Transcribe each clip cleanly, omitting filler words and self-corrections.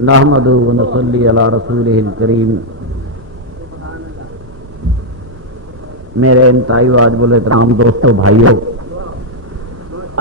نحمدہ و نصلی علی رسولہ الکریم۔ میرے انتہائی واجب الاحترام دوستو بھائیو،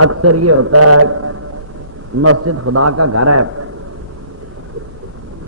اکثر یہ ہوتا ہے مسجد خدا کا گھر ہے،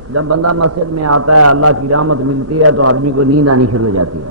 جب بندہ مسجد میں آتا ہے اللہ کی رحمت ملتی ہے تو آدمی کو نیند آنی شروع ہو جاتی ہے۔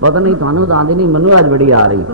پتہ نہیں تھانوں تو آندھی نہیں، منو آج بڑی آ رہی،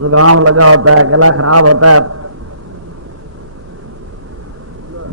زکام لگا ہوتا ہے، گلا خراب ہوتا ہے۔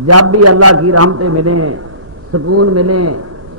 جب بھی اللہ کی رحمتیں ملیں، سکون ملیں،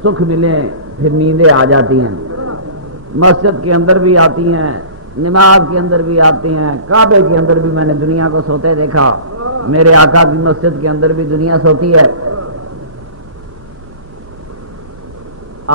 سکھ ملیں، پھر نیندیں آ جاتی ہیں۔ مسجد کے اندر بھی آتی ہیں، نماز کے اندر بھی آتی ہیں، کعبے کے اندر بھی میں نے دنیا کو سوتے دیکھا، میرے آقا کی مسجد کے اندر بھی دنیا سوتی ہے۔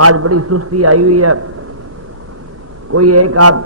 آج بڑی سستی آئی ہوئی ہے، کوئی ایک آدھ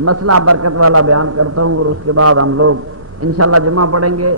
مسئلہ برکت والا بیان کرتا ہوں اور اس کے بعد ہم لوگ انشاءاللہ جمعہ پڑھیں گے۔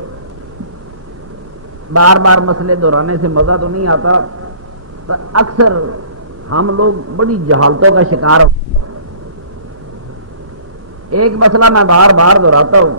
بار بار مسئلے دہرانے سے مزہ تو نہیں آتا، تو اکثر ہم لوگ بڑی جہالتوں کا شکار ہوتے ہیں۔ ایک مسئلہ میں بار بار دہراتا ہوں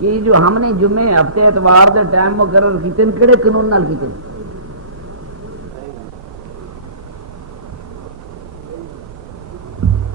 کہ جو ہم نے جمعے ہفتے اتوار دے ٹائم مقرر کیتے ہیں، کہڑے قانون نال کیتے ہیں؟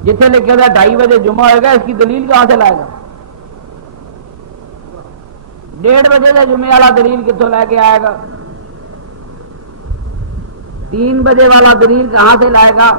جتنے لکھا تھا 2:30 بجے جمعہ ہوئے گا، اس کی دلیل کہاں سے لائے گا؟ 1:30 بجے کا جمعے والا دلیل کتوں لے کے آئے گا؟ 3 بجے والا دلیل کہاں سے لائے گا؟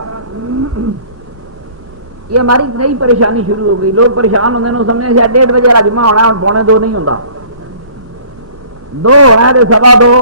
یہ ہماری نئی پریشانی شروع ہو گئی، لوگ پریشان ہوتے ہیں، سمجھنے سے 1:30 بجے والا جمعہ ہونا ہے، 1:45 نہیں ہوتا، 2 ہے تو 2:15۔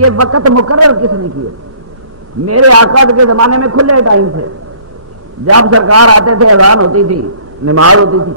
یہ وقت مقرر کس نے کیے؟ میرے آقا کے زمانے میں کھلے ٹائم تھے، جب سرکار آتے تھے اذان ہوتی تھی، نماز ہوتی تھی،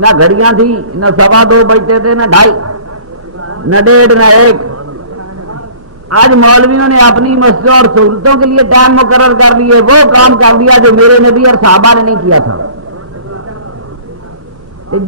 نہ گھڑیاں تھی، نہ 2:15 بجتے تھے، نہ 2:30، نہ 1:30، نہ 1۔ آج مولویوں نے اپنی مسجد اور سہولتوں کے لیے ٹائم مقرر کر لیے، وہ کام کر لیا جو میرے نبی اور صحابہ نے نہیں کیا تھا۔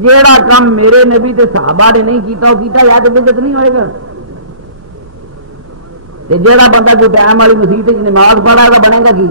جیڑا کام میرے نبی تے صحابہ نے نہیں کیتا وہ کیتا یا تو بدعت نہیں ہوئے گا۔ جیڑا بندہ کوئی ٹائم والی مسجد نماز پڑھا تو بنے گا کی؟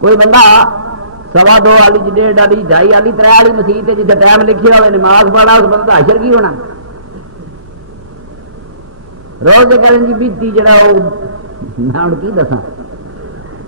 کوئی بندہ 2:15 والی، 1:30 والی، 2:30 والی، 3 والی مسیح جیسے ٹائم لکھے ہوئے نماز پڑھا، اس بندہ حشر کی ہونا؟ روز کریں جی بیتی جڑا وہ میں ہوں کی دساں،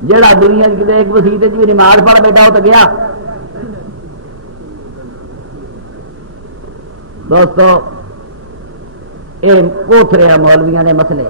جڑا دنیا کی ایک مسیح بھی نماز پڑھ بیٹھا وہ تو گیا۔ دوستو یہ کوتھرے مولویاں نے مسئلے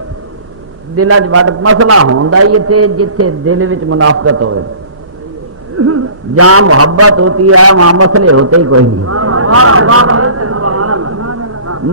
دل چ مسئلہ ہوتا ہی اتنے جتھے دل وچ منافقت ہوئے، جہاں محبت ہوتی ہے وہاں مسئلے ہوتے ہی کوئی نہیں۔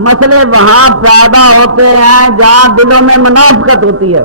مسئلے وہاں پیدا ہوتے ہیں جہاں دلوں میں منافقت ہوتی ہے،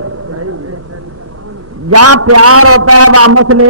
جہاں پیار ہوتا ہے وہاں مسئلے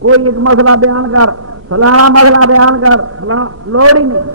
کوئی ایک مسئلہ بیان کر، فلانا مسئلہ بیان کر، فلانا لوڑ ہی نہیں۔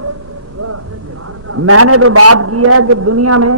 میں نے تو بات کی ہے کہ دنیا میں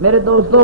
میرے دوستو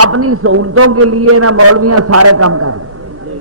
اپنی سہولتوں کے لیے نہ مولویاں سارے کام کر رہے،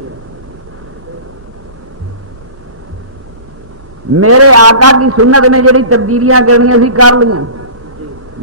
میرے آقا کی سنت میں جڑی تبدیلیاں کرنی سی کر لیا،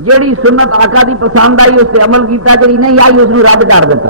جڑی سنت آقا دی پسند آئی اس سے عمل کیتا، جڑی نہیں آئی اس کو رد کر دیتا۔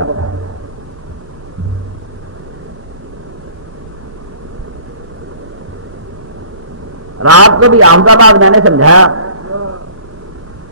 رات کو بھی احمد آباد میں نے سمجھایا،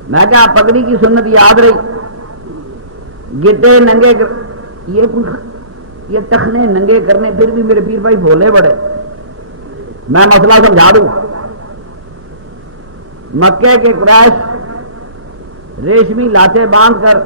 میں کہا پگڑی کی سنت یاد رہی، گٹے ننگے یہ ٹخنے ننگے کرنے، پھر بھی میرے پیر بھائی بھولے بڑے، میں مسئلہ سمجھا دوں۔ مکے کے قریش ریشمی لاٹیں باندھ کر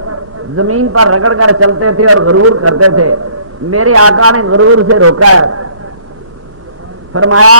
زمین پر رگڑ کر چلتے تھے اور غرور کرتے تھے، میرے آقا نے غرور سے روکا ہے، فرمایا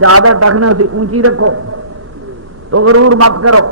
چادر ٹخنے سے اونچی رکھو تو غرور مت کرو۔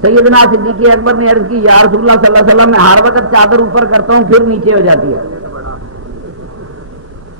سیدنا صدیق اکبر نے عرض کی یا رسول اللہ صلی اللہ علیہ وسلم، میں ہر وقت چادر اوپر کرتا ہوں پھر نیچے ہو جاتی ہے۔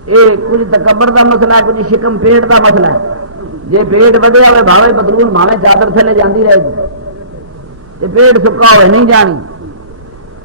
یہ کچھ تکبر کا مسئلہ ہے، کچھ شکم پیٹ کا مسئلہ ہے۔ جی پیٹ ودیا ہوئے بھاوے پتلون بھاوے چادر تھلے جاندی رہے گی، جی پیٹ سکا ہوئے نہیں جانی۔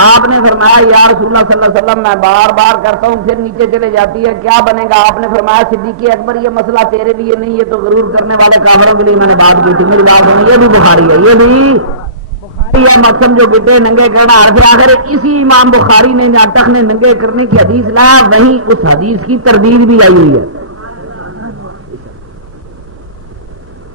آپ نے فرمایا یا رسول اللہ صلی اللہ علیہ وسلم میں بار بار کرتا ہوں پھر نیچے چلے جاتی ہے، کیا بنے گا؟ آپ نے فرمایا صدیق اکبر یہ مسئلہ تیرے لیے نہیں، یہ تو غرور کرنے والے کافروں کے لیے میں نے بات کی تھی، میری بات سنی، یہ بھی بخاری ہے، یہ بھی بخاری ہے۔ مقصد جو گڈے ننگے کرنا حرف آخر اسی امام بخاری نے ناٹک نے ننگے کرنے کی حدیث لایا، وہیں اس حدیث کی تردید بھی آئی ہوئی ہے۔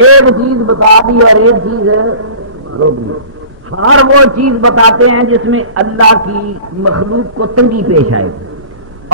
ایک چیز بتا دی اور ایک چیز روک دی۔ ہر وہ چیز بتاتے ہیں جس میں اللہ کی مخلوق کو تنگی پیش آئے،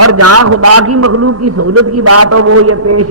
اور جہاں خدا کی مخلوق کی سہولت کی بات ہو وہ یہ پیش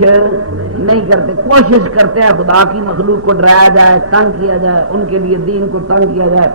نہیں کرتے، کوشش کرتے ہیں خدا کی مخلوق کو ڈرایا جائے، تنگ کیا جائے، ان کے لیے دین کو تنگ کیا جائے۔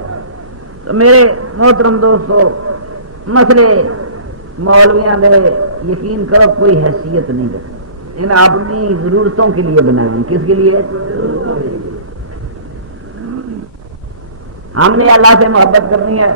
تو میرے محترم دوستو، مسئلے مولویاں دے یقین کرو کوئی حیثیت نہیں رکھتے، ان اپنی ضرورتوں کے لیے بنائے ہیں۔ کس کے لیے؟ ہم نے اللہ سے محبت کرنی ہے،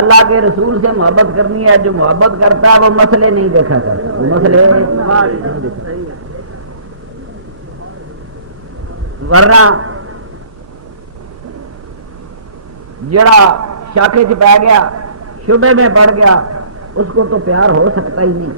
اللہ کے رسول سے محبت کرنی ہے، جو محبت کرتا ہے وہ مسئلے نہیں دیکھا کرتا، وہ مسئلے ورنہ جڑا شاخے چ پی گیا، شبے میں پڑ گیا، اس کو تو پیار ہو سکتا ہی نہیں۔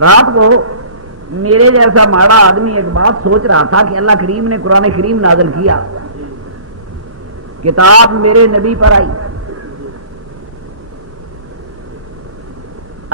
رات کو میرے جیسا ماڑا آدمی ایک بات سوچ رہا تھا کہ اللہ کریم نے قرآن کریم نازل کیا، کتاب میرے نبی پر آئی،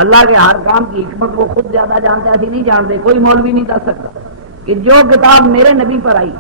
اللہ کے ہر کام کی حکمت وہ خود زیادہ جانتے، ایسی نہیں جانتے، کوئی مولوی نہیں دس سکتا کہ جو کتاب میرے نبی پر آئی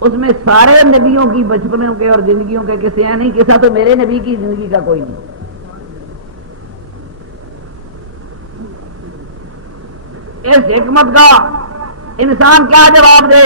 اس میں سارے نبیوں کی بچپنوں کے اور زندگیوں کے قصے ہیں، نہیں قصہ تو میرے نبی کی زندگی کا کوئی نہیں۔ اس حکمت کا انسان کیا جواب دے؟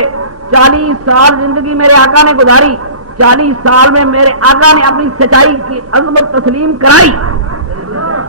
40 سال زندگی میرے آقا نے گزاری، 40 سال میں میرے آقا نے اپنی سچائی کی عظمت تسلیم کرائی،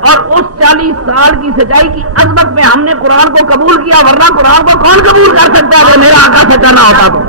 اور اس 40 سال کی سچائی کی عظمت میں ہم نے قرآن کو قبول کیا، ورنہ قرآن کو کون قبول کر سکتا ہے؟ وہ میرا آقا سچا نہ ہوتا تو۔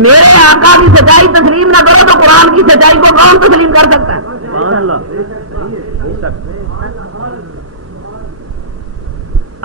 میرے آقا کی سچائی تسلیم نہ کرو تو قرآن کی سچائی کو کون تسلیم کر سکتا ہے؟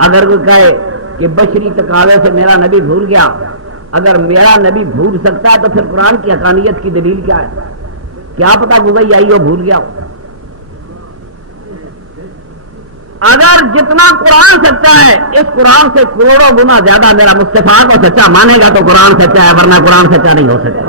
اگر کوئی کہے کہ بشری تقاضے سے میرا نبی بھول گیا، اگر میرا نبی بھول سکتا ہے تو پھر قرآن کی حقانیت کی دلیل کیا ہے؟ کیا پتا گزئی آئی ہو بھول گیا ہو۔ اگر جتنا قرآن سچا ہے اس قرآن سے کروڑوں گنا زیادہ میرا مصطفیٰ کو سچا مانے گا تو قرآن سچا ہے، ورنہ قرآن سچا نہیں ہو سکتا۔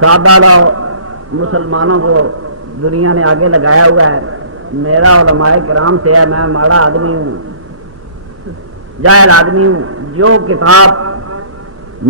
سادہ مسلمانوں کو دنیا نے آگے لگایا ہوا ہے، میرا علماء کرام سے ہے، میں ماڑا آدمی ہوں، جاہل آدمی ہوں۔ جو کتاب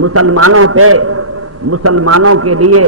مسلمانوں پہ، مسلمانوں کے لیے،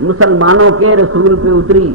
مسلمانوں کے رسول پہ اتری،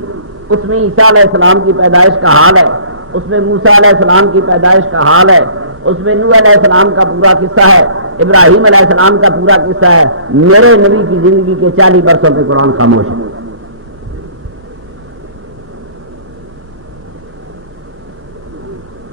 اس میں عیسیٰ علیہ السلام کی پیدائش کا حال ہے، اس میں موسیٰ علیہ السلام کی پیدائش کا حال ہے، اس میں نوح علیہ السلام کا پورا قصہ ہے، ابراہیم علیہ السلام کا پورا قصہ ہے۔ میرے نبی کی زندگی کے 40 برسوں پہ قرآن خاموش ہے۔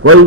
کوئی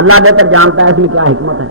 اللہ بہتر جانتا ہے اس میں کیا حکمت ہے۔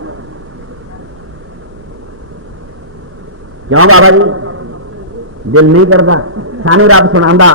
کیوں بابا جی دل نہیں کرتا؟ سانو رب سنا،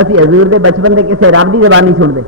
اسی حضور دے بچپن دے کسے رب دی زبان نہیں سنتے۔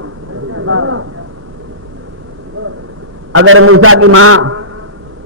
اگر موسیٰ کی ماں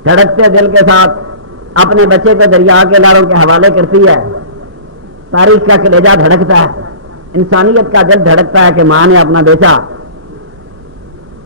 دھڑکتے دل کے ساتھ اپنے بچے کو دریا کے لاروں کے حوالے کرتی ہے، تاریخ کا کلیجہ دھڑکتا ہے، انسانیت کا دل دھڑکتا ہے کہ ماں نے اپنا بیٹا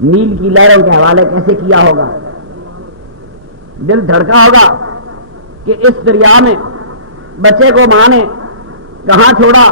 نیل کی لہروں کے حوالے کیسے کیا ہوگا۔ دل دھڑکا ہوگا کہ اس دریا میں بچے کو ماں نے کہاں چھوڑا۔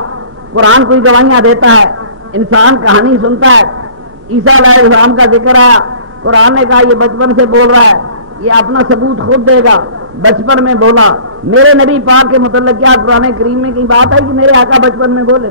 قرآن کوئی گواہیاں دیتا ہے، انسان کہانی سنتا ہے، عیسیٰ علیہ السلام کا ذکر آیا، قرآن نے کہا یہ بچپن سے بول رہا ہے، یہ اپنا ثبوت خود دے گا، بچپن میں بولا۔ میرے نبی پاک کے متعلق کیا قرآن کریم میں کہیں بات ہے کہ میرے آقا بچپن میں بولے؟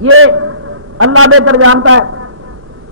یہ اللہ بہتر جانتا ہے،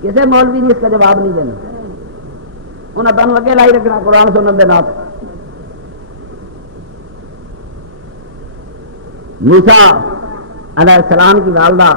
کسی مولوی نے اس کا جواب نہیں دینا، انہیں تنوع اکیلا ہی رکھنا قرآن سنت دے نات۔ موسیٰ علیہ السلام کی والدہ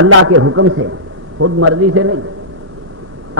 اللہ کے حکم سے، خود مرضی سے نہیں،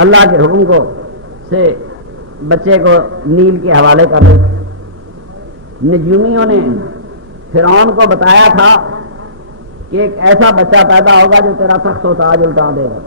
اللہ کے حکم کو سے بچے کو نیل کے حوالے کر رہی تھی۔ نجومیوں نے فرعون کو بتایا تھا کہ ایک ایسا بچہ پیدا ہوگا جو تیرا تخت و تاج الٹا دے گا۔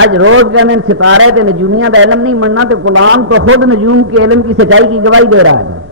آج روز کے اندر ستارے تے نجومیاں کا علم نہیں مننا، تو قرآن تو خود نجوم کے علم کی سچائی کی گواہی دے رہا ہے۔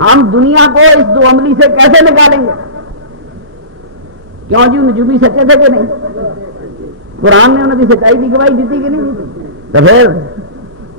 ہم دنیا کو اس دو عملی سے کیسے نکالیں گے؟ کیوں جی نجومی سچے تھے کہ نہیں؟ قرآن نے انہوں کی سچائی کی گواہی دیتی کہ نہیں دیتی؟ تو پھر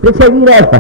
پیچھے کی رہ گیا،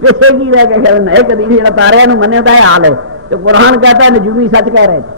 پیچھے کی رہ گیا نئے کدی جا تارے منیا ہے حال ہے، تو قرآن کہتا ہے نجومی سچ کہہ رہے تھے۔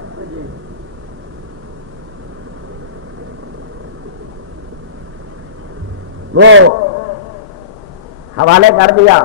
وہ حوالے کر دیا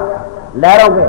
لہروں کے،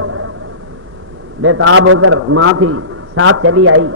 بے تاب ہو کر ماں تھی ساتھ چلی آئی،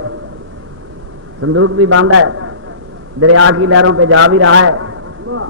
صندوق بھی باندھا ہے، دریا کی لہروں پہ جا بھی رہا ہے،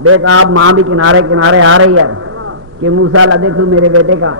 بے تاب ماں بھی کنارے کنارے آ رہی ہے کہ موسیٰ لا دیکھو میرے بیٹے کا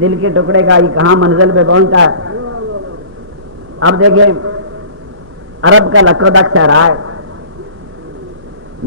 دل کے ٹکڑے کا یہ کہاں منزل پہ پہنچتا ہے۔ اب دیکھیں عرب کا لکھوں تک صحرا ہے،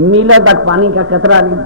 میلوں تک پانی کا قطرہ نہیں،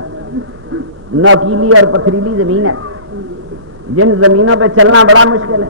نوکیلی اور پتھریلی زمین ہے، جن زمینوں پہ چلنا بڑا مشکل ہے۔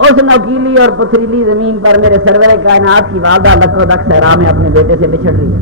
اس نوکیلی اور پتھریلی زمین پر میرے سرور کائنات کی والدہ لکھوں تک صحرا میں اپنے بیٹے سے بچھڑ رہی ہے۔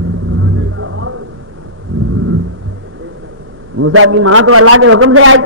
موسیٰ کی ماں تو اللہ کے حکم سے آئی،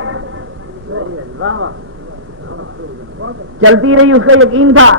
چلتی رہی، اس کو یقین تھا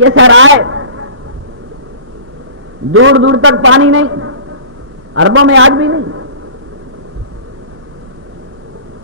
یہ صحرا ہے، دور دور تک پانی نہیں، عربوں میں آج بھی نہیں۔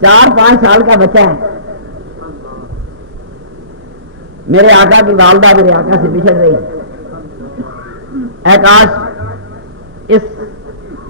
4-5 سال کا بچہ ہے، میرے آقا کی والدہ میرے آقا سے بچھڑ رہی ہے۔ اے کاش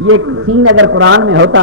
یہ سین اگر قرآن میں ہوتا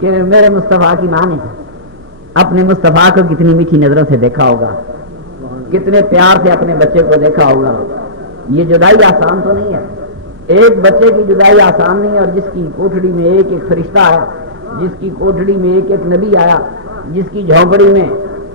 کہ میرے مصطفیٰ کی ماں نے اپنے مصطفیٰ کو کتنی میٹھی نظروں سے دیکھا ہوگا، کتنے پیار سے اپنے بچے کو دیکھا ہوگا۔ یہ جدائی آسان تو نہیں ہے، ایک بچے کی جدائی آسان نہیں ہے، اور جس کی کوٹھڑی میں ایک ایک فرشتہ آیا، جس کی کوٹھڑی میں ایک ایک نبی آیا، جس کی جھونپڑی میں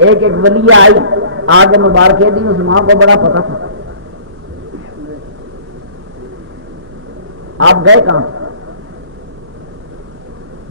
ایک ایک ولی آئی، آگے مبارکیں دی، اس ماں کو بڑا پتہ تھا۔ آپ گئے کہاں؟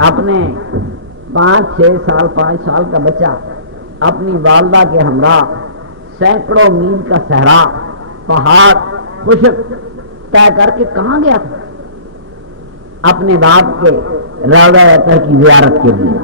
اپنے 5 سال کا بچہ اپنی والدہ کے ہمراہ سینکڑوں میل کا صحرا، پہاڑ، خشک طے کر کے کہاں گیا تھا؟ اپنے باپ کے روضہ اطہر کی زیارت کے لیے۔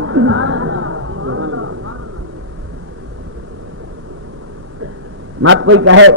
مت کوئی کہے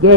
کہ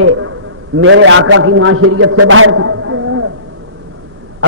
میرے آقا کی ماں شریعت سے باہر تھی۔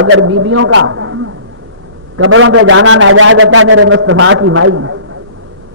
اگر بیویوں کا قبروں پہ جانا ناجائز ہوتا، میرے مصطفیٰ کی مائی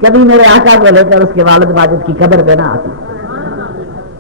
کبھی میرے آقا کو لے کر اس کے والد ماجد کی قبر پہ نہ آتی۔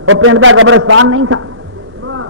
وہ پنڈ کا قبرستان نہیں تھا،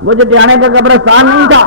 وہ جٹیانے کا قبرستان نہیں تھا،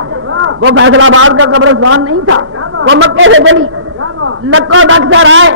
وہ فیصل آباد کا قبرستان نہیں تھا، وہ مکے سے چلی لکھوں تک صحرا ہے،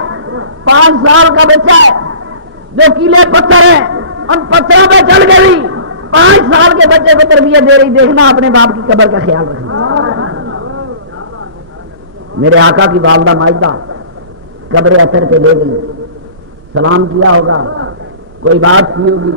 5 سال کا بچہ ہے، جو کیلے پتھر ہیں ان پتھروں پہ چل گئی، 5 سال کے بچے کو تربیت دے رہی۔ دیکھنا اپنے باپ کی قبر کا خیال رکھنا۔ میرے آقا کی والدہ ماجدہ قبر اثر پہ لے گئی، سلام کیا ہوگا، کوئی بات کی ہوگی۔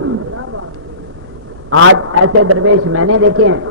آج ایسے درویش میں نے دیکھے ہیں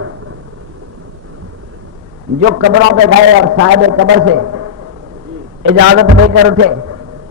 جو قبروں پہ گئے اور صاحب قبر سے اجازت لے کر اٹھے،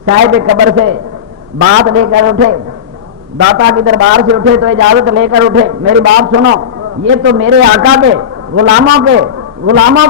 صاحب قبر سے بات لے کر اٹھے، داتا کی دربار سے اٹھے تو اجازت لے کر اٹھے۔ میری بات سنو، یہ تو میرے آقا کے غلاموں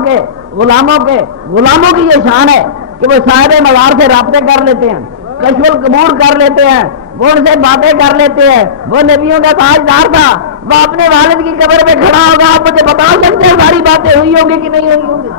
کی یہ شان ہے کہ وہ صاحب مزار سے رابطے کر لیتے ہیں، کشف القبور کر لیتے ہیں، وہ ان سے باتیں کر لیتے ہیں۔ وہ نبیوں کا تاجدار تھا، وہ اپنے والد کی قبر پہ کھڑا ہوگا، آپ مجھے بتا سکتے ہیں ساری باتیں ہوئی ہوں گی کہ نہیں ہوئی ہوں گی؟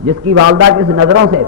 جس کی والدہ کی نظروں سے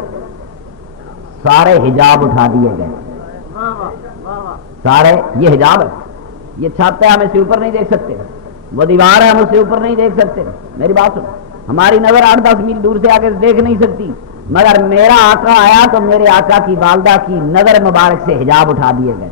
سارے حجاب اٹھا دیے گئے، سارے یہ حجاب ہے، یہ چھت ہے، ہم اس سے اوپر نہیں دیکھ سکتے، وہ دیوار ہے، ہم اس سے اوپر نہیں دیکھ سکتے۔ میری بات سنو، ہماری نظر 8-10 میل دور سے آگے دیکھ نہیں سکتی، مگر میرا آقا آیا تو میرے آقا کی والدہ کی نظر مبارک سے حجاب اٹھا دیے گئے۔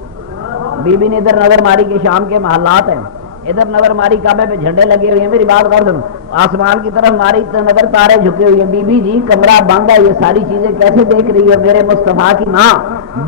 بی بی نے ادھر نظر ماری کہ شام کے محلات ہیں، ادھر نظر ماری کعبے پہ جھنڈے لگے ہوئے ہیں، میری بات غور سنو، آسمان کی طرف ماری تو نظر تارے جھکے ہوئے ہیں، بی بی جی کمرہ بند ہے، یہ ساری چیزیں کیسے دیکھ رہی ہے؟ میرے مصطفیٰ کی ماں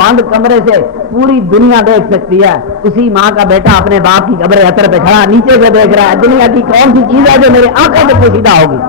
بند کمرے سے پوری دنیا دیکھ سکتی ہے، اسی ماں کا بیٹا اپنے باپ کی قبر اثر پہ کھڑا نیچے سے دیکھ رہا ہے، دنیا کی کون سی چیز ہے جو میرے آنکھوں سے پوشیدہ ہوگی؟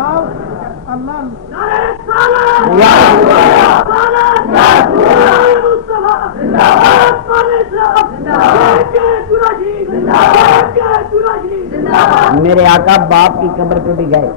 میرے آقا باپ کی قبر پہ بھی گئے،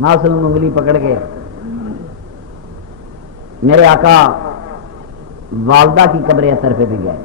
معصوم انگلی پکڑ کے، میرے آقا والدہ کی قبر اثر پہ بھی گئے،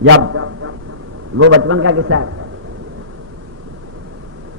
جب وہ بچپن کا قصہ ہے،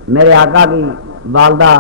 میرے آقا کی والدہ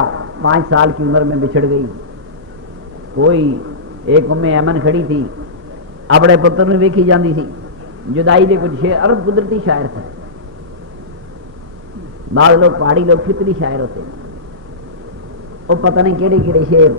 5 سال کی عمر میں بچھڑ گئی، کوئی ایک ام ایمن کھڑی تھی، اپنے پتر نے ویکھی جاندی تھی، جدائی دے کچھ شعر، عرب قدرتی شاعر تھے، بعض لوگ پہاڑی لوگ فطری شاعر ہوتے، وہ پتہ نہیں کیڑے کیڑے شعر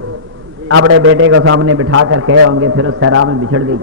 اپنے بیٹے کو سامنے بٹھا کر کہے ہوں گے، پھر اس صحرا میں بچھڑ گئی،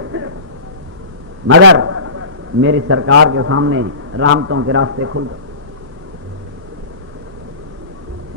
مگر میری سرکار کے سامنے رحمتوں کے راستے کھل گئے۔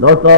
دوستو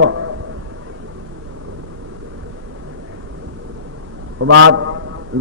وہ بات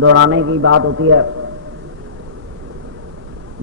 دہرانے کی بات ہوتی ہے،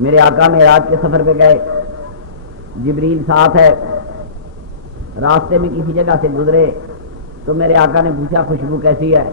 میرے آقا معراج کے سفر پہ گئے، جبریل ساتھ ہے، راستے میں کسی جگہ سے گزرے تو میرے آقا نے پوچھا خوشبو کیسی ہے؟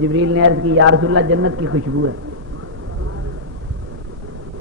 جبریل نے عرض کی یا رسول اللہ جنت کی خوشبو ہے۔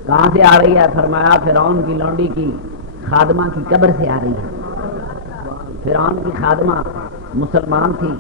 کہاں سے آ رہی ہے؟ فرمایا فرعون کی لونڈی کی خادمہ کی قبر سے آ رہی ہے۔ فرعون کی خادمہ مسلمان تھی،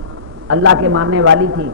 اللہ کے ماننے والی تھی،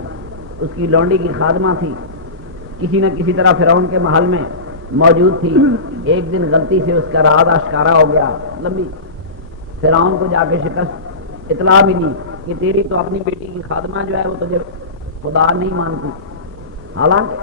اس کی لونڈی کی خادمہ تھی، کسی نہ کسی طرح فرعون کے محل میں موجود تھی، ایک دن غلطی سے اس کا راز آشکارا ہو گیا، لمبی، فرعون کو جا کے شکست اطلاع ملی کہ تیری تو اپنی بیٹی کی خادمہ جو ہے وہ تجھے خدا نہیں مانتی، حالانکہ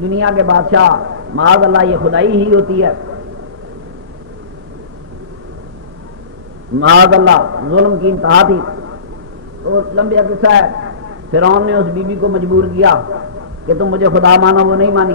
دنیا کے بادشاہ معاذ اللہ یہ خدائی ہی ہوتی ہے، معاذ اللہ ظلم کی انتہا تھی۔ تو لمبا قصہ ہے، فرعون نے اس بی بی کو مجبور کیا کہ تم مجھے خدا مانو، وہ نہیں مانی،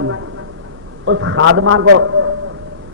اس خادمہ کو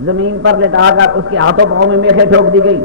زمین پر لٹا کر اس کے ہاتھوں پاؤں میں میخیں ٹھوک دی گئی،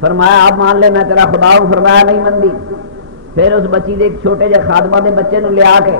فرمایا آپ مان لے میں تیرا خدا ہوں، فرمایا نہیں مندی۔ پھر اس بچی نے ایک چھوٹے جے خادمہ دے بچے نو لے آ کے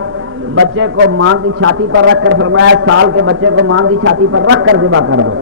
بچے کو ماں کی چھاتی پر رکھ کر فرمایا سال کے بچے کو ماں کی چھاتی پر رکھ کر ذبح کر دو۔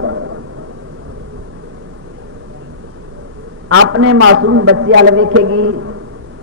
اپنے معصوم بچے وال ویکھے گی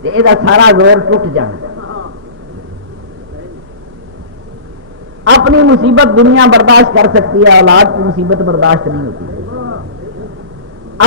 تے اے دا سارا زور ٹوٹ جانا۔ اپنی مصیبت دنیا برداشت کر سکتی ہے، اولاد کی مصیبت برداشت نہیں ہوتی،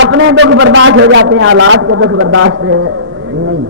اپنے دکھ برداشت ہو جاتے ہیں، اولاد کو دکھ برداشت نہیں۔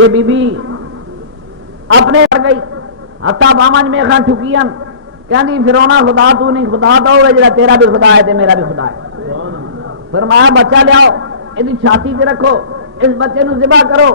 یہ بی بی اپنے کر گئی، ہتھا باواں میں خان ٹھکیاں کہندی فرعون خدا تو نہیں، خدا تو ہوے جڑا تیرا بھی خدا ہے تے میرا بھی خدا ہے۔ فرمایا بچہ لیاؤ، یہ چھاتی تے رکھو، اس بچے نو ذبح کرو۔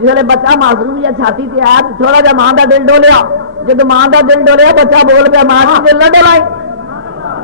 جس بچہ معصوم یا چھاتی تے آیا تھوڑا جا ماں دا دل ڈولیا، جب ماں دا دل ڈولیا بچہ بول پیا ماں کی دل نہ ڈولائی،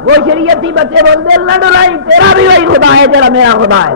وہ شریعت تھی بچے بول دل نہ ڈولائی، تیرا بھی وہی خدا ہے تیرا میرا خدا ہے۔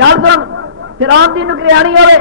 گل سن، فرعون دی نکریانی ہوئے،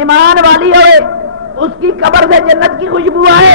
ایمان والی ہوئے، اس کی قبر سے جنت کی خوشبو آئے،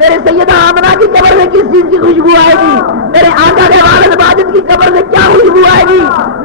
میرے سیدہ آمنہ کی قبر سے کس چیز کی خوشبو آئے گی؟ میرے آقا کے والد ماجد کی قبر سے کیا خوشبو آئے گی؟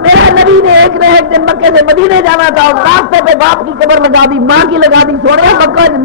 میرے نبی نے ایک نہ ایک دن مکے سے مدینے جانا تھا، اور راستے پہ باپ کی قبر لگا دی، ماں کی لگا دی، سونے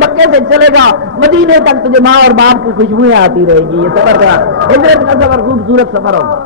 مکے سے چلے گا مدینے تک تجھے ماں اور باپ کی خوشبوئیں آتی رہے گی۔ یہ سفر کا ہجرت کا سفر خوبصورت سفر ہوگا۔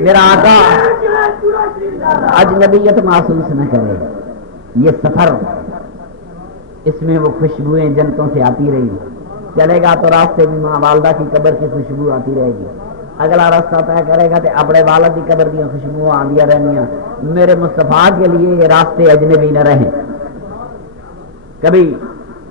میرا آقا اجنبیت محسوس نہ کرے، یہ سفر اس میں وہ خوشبوئیں جنتوں سے آتی رہی، چلے گا تو راستے میں ماں والدہ کی قبر کی خوشبو آتی رہے گی، اگلا راستہ طے کرے گا تو اپنے والد کی قبر دیا خوشبو آندیاں رہنیاں۔ میرے مصطفیٰ کے لیے یہ راستے اجنبی نہ رہیں۔ کبھی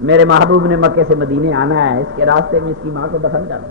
میرے محبوب نے مکے سے مدینے آنا ہے، اس کے راستے میں اس کی ماں کو دفن کرنا،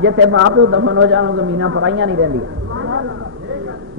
جیسے ماں پہ دفن ہو جانا زمینیں پرائیاں نہیں رہتی،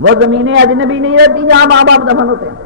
وہ زمینیں اجنبی نہیں رہتی جہاں ماں باپ دفن ہوتے ہیں،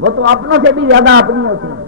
وہ تو اپنوں سے بھی زیادہ اپنی ہوتی ہیں۔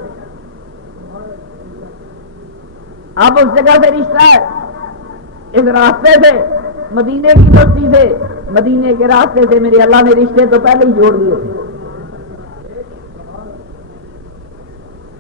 اب اس جگہ سے رشتہ ہے، اس راستے سے مدینے کی بستی سے مدینے کے راستے سے میرے اللہ نے رشتے تو پہلے ہی جوڑ دیے تھے۔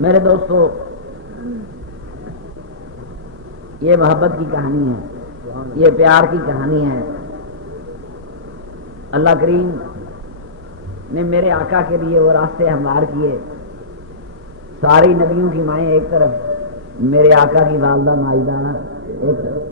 میرے دوستو، یہ محبت کی کہانی ہے، یہ پیار کی کہانی ہے۔ اللہ کریم نے میرے آقا کے لیے وہ راستے ہموار کیے۔ ساری نبیوں کی مائیں ایک طرف، میرے آقا کی والدہ ماجدہ ایک طرف۔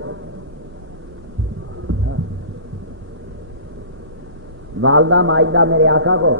والدہ ماجدہ میرے آقا کو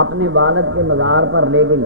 اپنے والد کے مزار پر لے گئی۔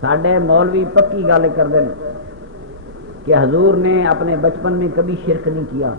ساڈے مولوی پکی گل کرتے ہیں کہ حضور نے اپنے بچپن میں کبھی شرک نہیں کیا،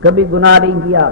کبھی گناہ نہیں کیا،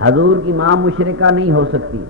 حضور کی ماں مشرکہ نہیں ہو سکتی۔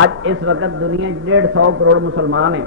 آج اس وقت دنیا 150 کروڑ مسلمان ہیں،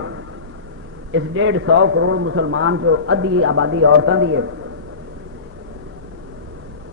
اس 150 کروڑ مسلمان جو ادھی آبادی عورتوں کی ہے،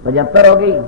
75 ہو گئی۔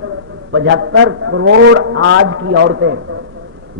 75 کروڑ آج کی عورتیں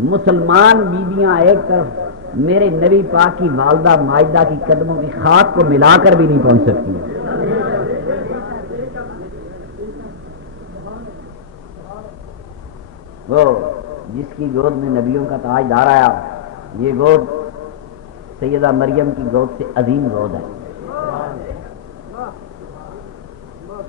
مسلمان بیویاں ایک طرف، میرے نبی پاک کی والدہ ماجدہ کی قدموں کی خاک کو ملا کر بھی نہیں پہنچ سکتی۔ وہ جس کی گود میں نبیوں کا تاجدار آیا، یہ گود سیدہ مریم کی گود سے عظیم گود ہے۔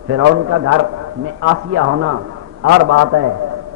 فرعون کا گھر میں آسیہ ہونا اور بات ہے،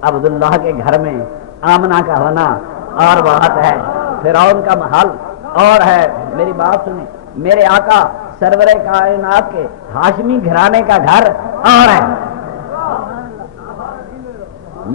عبداللہ کے گھر میں آمنہ کا ہونا اور بات ہے، فرعون کا محل اور ہے۔ میری بات سنیں، میرے آقا سرور کائنات کے ہاشمی گھرانے کا گھر اور ہے،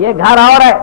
یہ گھر اور ہے،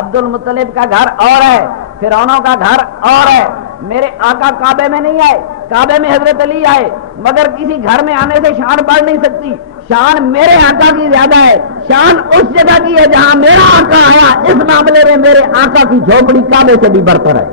عبد المطلب کا گھر اور ہے، فرعونوں کا گھر اور ہے۔ میرے آقا کعبے میں نہیں آئے، کعبے میں حضرت علی آئے، مگر کسی گھر میں آنے سے شان بڑھ نہیں سکتی۔ شان میرے آقا کی زیادہ ہے، شان اس جگہ کی ہے جہاں میرا آقا آیا۔ اس معاملے میں میرے آقا کی جھوپڑی کعبے سے بھی برتر ہے۔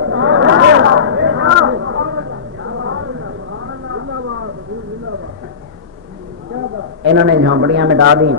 انہوں نے جھونپڑیاں مٹا دی،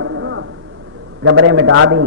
قبریں مٹا دی،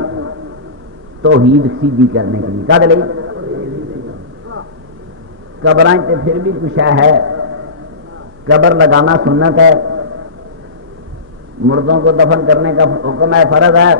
توحید سیدھی کرنے کے لیے۔ کہتے لئی قبریں تے پھر بھی کچھ ہے، قبر لگانا سنت ہے، مردوں کو دفن کرنے کا حکم ہے، فرض ہے۔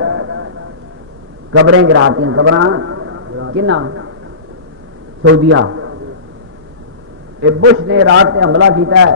قبریں گراتی ہیں، قبراں کنا سعودیہ، بش نے عراق سے حملہ کیتا ہے،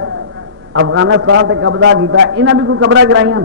افغانستان سے قبضہ کیتا ہے، انہیں بھی کوئی قبریں گرائیاں،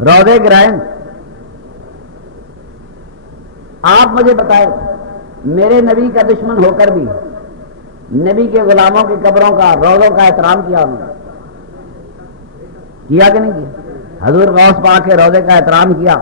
روضے گرائیں۔ آپ مجھے بتائیں، میرے نبی کا دشمن ہو کر بھی نبی کے غلاموں کی قبروں کا، روضوں کا احترام کیا انہوں نے؟ کیا کہ نہیں کیا؟ حضور غوث پاک کے روضے کا احترام کیا؟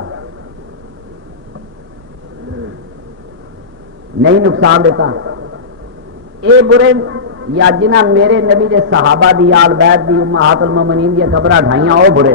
نہیں نقصان دیتا۔ اے برے یا جنہ میرے نبی دے صحابہ دی، آل بیت دی، امہات المومنین دی قبراں ڈھائیاں، وہ برے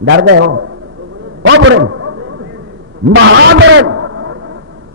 ڈر گئے ہو، وہ برے مہا برے۔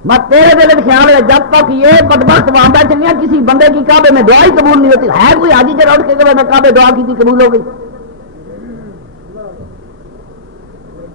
میں تیرے دل میں خیال ہے، جب تک یہ بدبخت وہاں بیٹھے ہیں، کسی بندے کی کعبے میں دعا ہی قبول نہیں ہوتی ہے۔ کوئی حاجی چلا اٹھ کے کہ میں کعبے دعا کی تھی قبول ہو گئی؟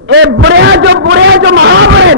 اے برے جو مہابرے،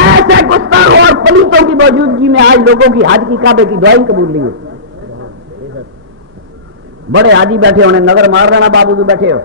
ایسے گستاخ اور پلیتوں کی موجودگی میں آج لوگوں کی حج کی کعبے کی دعا ہی قبول نہیں ہوتی۔ بڑے حاجی بیٹھے ہونے، نظر مار لینا بابو بھی بیٹھے ہو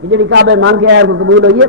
کہ جی کعبے مانگ کے آئے کو قبول ہوئی ہے،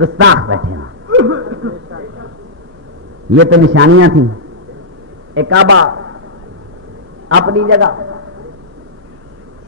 گستاخ بیٹھے نا۔ یہ تو نشانیاں تھیں۔ ایک کعبہ اپنی جگہ،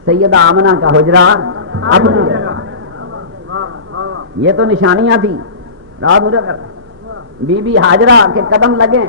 سیدہ آمنہ کا حجرہ اپنی جگہ، یہ تو نشانیاں تھیں۔ رات مجھے کر بی بی حاجرہ کے قدم لگے،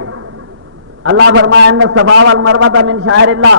اللہ فرمایا ان الصفا والمروہ من شعائر اللہ،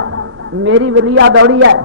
میری ولیہ دوڑی ہے،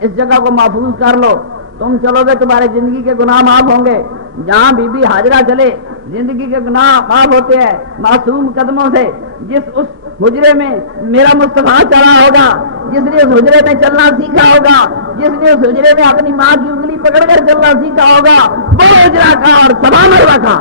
اس جگہ کو محفوظ کر لو، تم چلو گے تمہارے زندگی کے گناہ معاف ہوں گے۔ جہاں بی بی حاجرہ چلے زندگی کے گناہ معاف ہوتے ہیں معصوم قدموں سے۔ جس اس حجرے میں میرا مصطفیٰ چلا ہوگا، جس نے اس حجرے میں چلنا سیکھا ہوگا، جس نے اس حجرے میں اپنی ماں کی انگلی پکڑ کر چلنا سیکھا ہوگا، وہ حجرہ کا اور صفا مروہ کا۔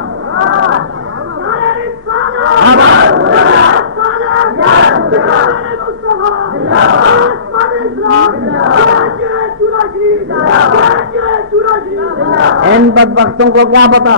ان بدبختوں کو کیا پتا؟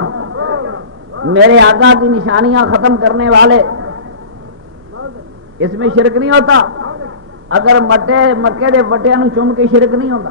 میرے آقا کی نشانیاں ختم کرنے والے اس میں شرک نہیں ہوتا. اگر مکے دے وٹیاں نو چوم کے شرک نہیں ہوتا.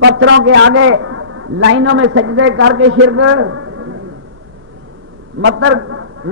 پتھروں کے آگے لائنوں میں سجدے کر کے شرک,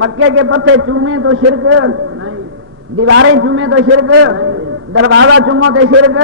مکے کے پتھر چومے تو شرک, دیواریں چومے تو شرک, دروازہ چومو تو شرک,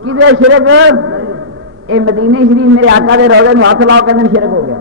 کدے شرک؟ اے مدینے شریف میرے آقا دے روضے میں ہاتھ لاؤ کہ شرک ہو گیا.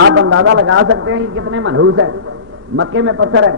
آپ اندازہ لگا سکتے ہیں کہ کتنے منحوس ہے. مکے میں پتھر ہے,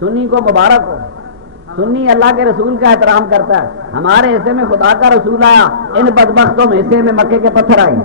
سنی کو مبارک ہو, سنی اللہ کے رسول کا احترام کرتا ہے. ہمارے حصے میں خدا کا رسول آیا, ان بدبختوں میں حصے میں مکے کے پتھر آئے.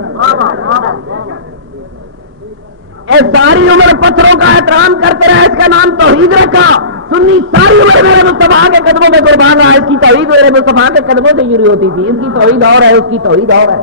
ساری عمر پتھروں کا احترام کرتے رہے, اس کا نام توحید رکھا. سنی ساری عمر میرے مصطفیٰ کے قدموں میں قربان رہا, اس کی توحید میرے مصطفیٰ کے قدموں سے شروع ہوتی تھی. اس کی توحید اور ہے, اس کی توحید اور ہے.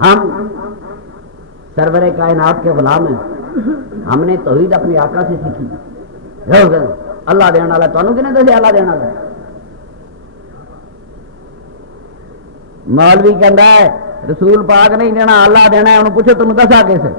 ہم سرور کائنات کے غلام ہیں, ہم نے توحید اپنے آقا سے سیکھی. اللہ دینا والا تمہیں کنے دسے اللہ دینا والا؟ مولوی کہندا ہے رسول پاک نہیں دینا اللہ دینا ہے, انہوں پوچھو تم دسا کیسے؟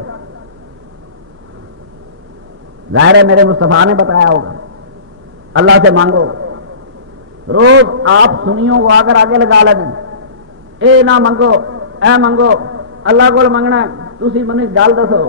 ظاہر ہے میرے مصطفیٰ نے بتایا ہوگا. اللہ سے مانگو. روز آپ سنیوں کو آگر آگے لگا لیں, اے نہ منگو اے منگو, اللہ کو منگنا. تسی منی گل دسو,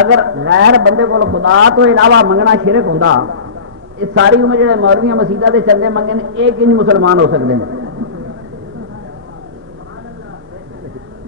اگر غیر بندے کو خدا تو علاوہ منگنا شرک ہوندا, اس ساری عمر جڑے مولویاں مسیتاں دے چندے منگے نے, ایک انج مسلمان ہو سکتے ہیں؟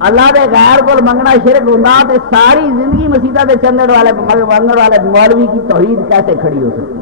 اللہ دے غیر کو منگنا شرک ہوندا تے ساری زندگی مسیتاں دے چندے والے منگنے والے مولوی کی توحید کیسے کھڑی ہو سکتی؟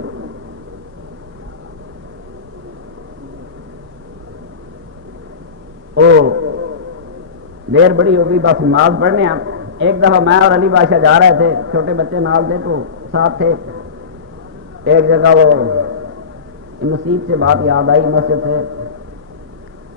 او دیر بڑی ہو گئی, بس نماز پڑھنے ہیں. ایک دفعہ میں اور علی بادشاہ جا رہے تھے, چھوٹے بچے نال تھے تو ساتھ تھے. ایک جگہ وہ مسجد سے بات یاد آئی, مسجد سے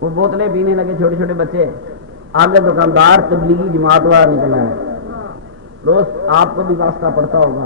وہ بوتلیں پینے لگے چھوٹے چھوٹے بچے. آگے دکاندار تبلیغی جماعت والا نکلا ہے, روز آپ کو بھی واسطہ پڑتا ہوگا,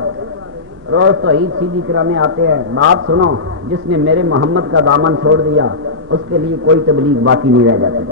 روز تو عید سیدھی کرانے آتے ہیں. بات سنو, جس نے میرے محمد کا دامن چھوڑ دیا اس کے لیے کوئی تبلیغ باقی نہیں رہ جاتی.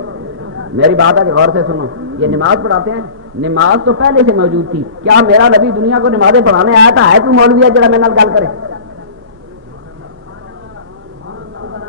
میری بات ہے غور سے سنو. یہ نماز پڑھاتے ہیں, نماز تو پہلے سے موجود تھی. کیا میرا نبی دنیا کو نمازیں پڑھانے آیا تھا؟ ہے تو مولوی ہے جڑا میرے نال گل کرے.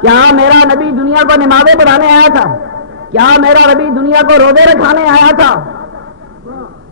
کیا میرا نبی دنیا کو نمازیں پڑھانے آیا تھا؟ کیا میرا نبی دنیا کو روزے رکھانے آیا تھا؟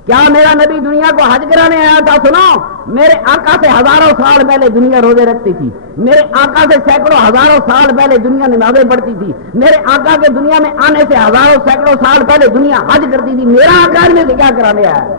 کیا میرا نبی دنیا کو حج کرانے آیا تھا؟ سنو, میرے آقا سے ہزاروں سال پہلے دنیا روزے رکھتی تھی. میرے آقا سے سینکڑوں ہزاروں سال پہلے دنیا نمازیں پڑھتی تھی. میرے آقا کے دنیا میں آنے سے ہزاروں سینکڑوں سال پہلے دنیا حج کرتی تھی. میرا آقا میں سے کیا کرانے آیا ہے؟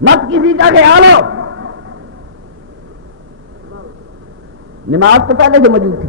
مت کسی کا خیال ہو, نماز تو پہلے سے موجود تھی.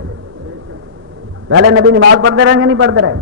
پہلے نبی نماز پڑھتے رہیں گے نہیں پڑھتے رہے.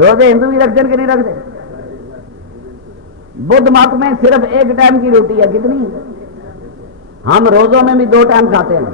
روزے ہندو بھی رکھتے ہیں کہ نہیں رکھتے؟ بدھ مت میں صرف ایک ٹائم کی روٹی ہے. کتنی؟ ہم روزوں میں بھی 2 ٹائم کھاتے ہیں.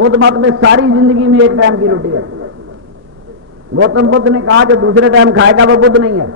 بدھ مت میں ساری زندگی میں 1 ٹائم کی روٹی ہے. گوتم بدھ نے کہا جو دوسرے ٹائم کھائے گا وہ بدھ نہیں ہے.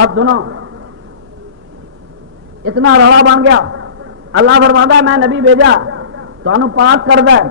آپ سنو, اتنا روڑا بن گیا. اللہ فرماتا ہے میں نبی بھیجا تو انہوں پاک کر دے.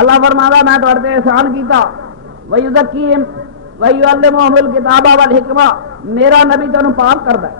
اللہ فرماتا ہے میں تو ارتے احسان کیتا. وَيُزَكِّيهِمْ وَيُعَلِّمُهُمُ الْكِتَابَ وَالْحِكْمَةَ, میرا نبی تو انہوں پاک کر دے.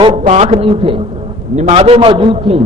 لوگ پاک نہیں تھے, نمازیں موجود تھیں,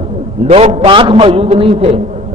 لوگ پاک موجود نہیں تھے,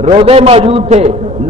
روزے موجود تھے,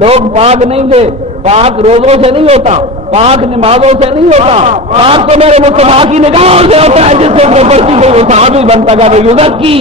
لوگ پاک نہیں تھے. پاک روزوں سے نہیں ہوتا, پاک نمازوں سے نہیں ہوتا, پاک تو میرے مصطفیٰ کی نگاہوں سے ہوتا ہے, جس سے پرچی کو وہ صحابی بنتا گیا. یزکی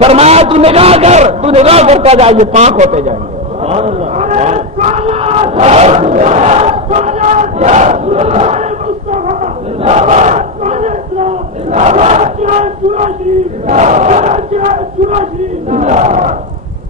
فرمایا تو نگاہ کر, تو نگاہ کرتا جائے, یہ پاک ہوتے جائیں گے.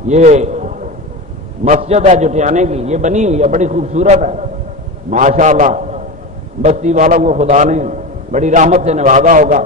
یہ مسجد ہے جٹیانے کی, یہ بنی ہوئی ہے, بڑی خوبصورت ہے ماشاءاللہ. بستی والوں کو خدا نے بڑی رحمت سے نوازا ہوگا.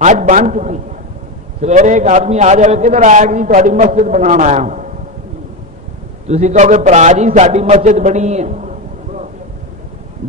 اج بن چکی. سویرے ایک آدمی آ جائے کدھر آیا کہ جی تاری مسجد بنا آیا. تھی کہو گے برا جی ساری مسجد بنی ہے,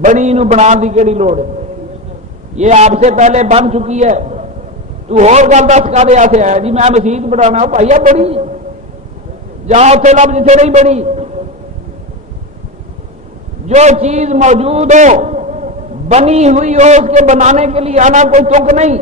بنی بنا کی کہڑی لوڑ ہے, یہ آپ سے پہلے بن چکی ہے. تو اور گل دس کا دیا سے آیا جی میں مسجد بنانا بھائی بڑی جہاں اتنے لب جتنے نہیں بڑی. جو چیز موجود ہو بنی ہوئی ہو اس کے بنانے کے لیے آنا کوئی تک نہیں.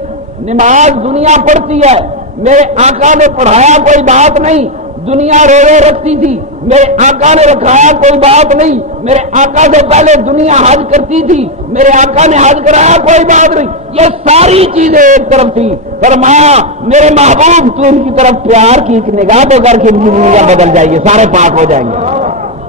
نماز دنیا پڑھتی ہے, میرے آقا نے پڑھایا کوئی بات نہیں. دنیا روزے رکھتی تھی, میرے آقا نے رکھایا کوئی بات نہیں. میرے آقا سے پہلے دنیا حج کرتی تھی, میرے آقا نے حج کرایا کوئی بات نہیں. یہ ساری چیزیں ایک طرف تھی. فرمایا میرے محبوب تو ان کی طرف پیار کی ایک نگاہ تو کر کے ان کی دنیا بدل جائے گی, سارے پاک ہو جائیں گے.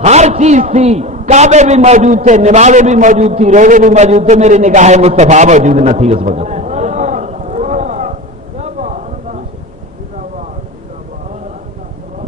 ہر چیز تھی, کعبے بھی موجود تھے, نمازیں بھی موجود تھی, روزے بھی موجود تھے, میری نگاہ مصطفیٰ موجود نہ تھی اس وقت.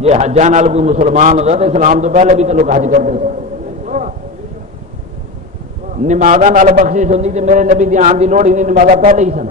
یہ حجاں نال کوئی مسلمان ہوتا تو اسلام تو پہلے بھی تو لوگ حج کرتے تھے. نمازاں نال بخشش ہوندی تے میرے نبی دی آن دی لوڑ ہی نہیں, نمازاں پہلے ہی سن.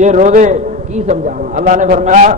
یہ روزے کی سمجھاواں, اللہ نے فرمایا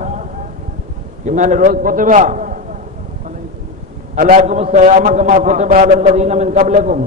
کہ میں نے روز کتبہ علیکم الصیام کما کتب علی الذین من قبلکم.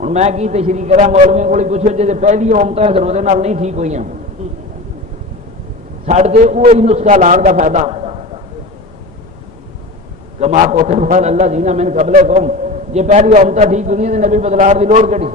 ہن میں کی تشریح کرا, مولویوں کو پوچھو جے پہلی امتاں اس روزے نال نہیں ٹھیک ہوئیاں, چھڑ کے وہی نسخہ لان کا فائدہ. کما کتب علی الذین من قبلکم, جے پہلی امتاں ٹھیک ہوئی تے نبی بدلان دی لوڑ کیڑی.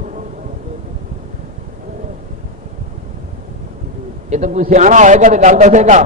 یہ تو کوئی سیاح ہوئے گا تو گل دسے گا.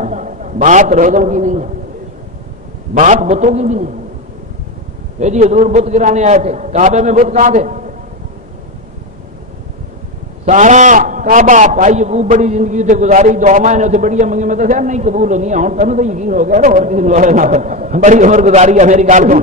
بات روزوں کی نہیں ہے, بات بتوں کی بھی نہیں. جی حضور بت گرانے آئے تھے, کعبے میں بت کہاں تھے؟ سارا کعبہ پائی خوب بڑی زندگی اتنے گزاری, دعا نے اتنے بڑی منگی. میں دسیا نہیں قبول ہونی ہے, ہوں تمہیں تو یقین ہو گیا اور کسی بڑی اور گزاری ہے. میری گل سن,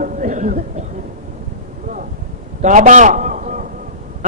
کعبہ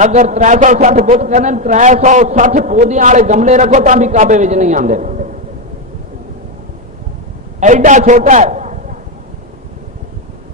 اگر 360 بت کہنے 360 پودے والے گملے رکھو تو بھی کعبے میں نہیں آتے. ایڈا چھوٹا ہے,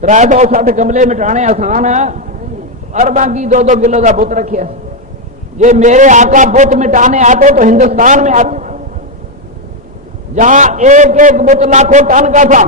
360 گملے مٹانے آسان ہے. ارباں کی 2-2 کلو کا بت رکھیا. یہ میرے آقا بت مٹانے آتے تو ہندوستان میں آتے جہاں ایک ایک بت لاکھوں ٹن کا تھا.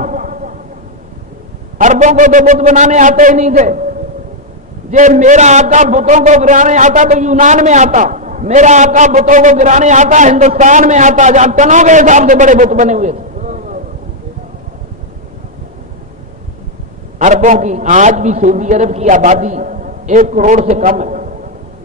اربوں کو تو بت بنانے آتے ہی نہیں تھے. یہ میرا آقا بتوں کو گرانے آتا تو یونان میں آتا, میرا آقا بتوں کو گرانے آتا ہندوستان میں آتا جہاں ٹنوں کے حساب سے بڑے بت بنے ہوئے تھے. اربوں کی آج بھی سعودی عرب کی آبادی 1 کروڑ سے کم ہے.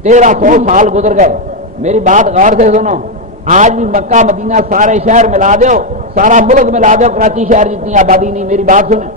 1300 سال گزر گئے. میری بات غور سے سنو, آج بھی مکہ مدینہ سارے شہر ملا دو, سارا ملک ملا دو, کراچی شہر جتنی آبادی نہیں. میری بات سنیں,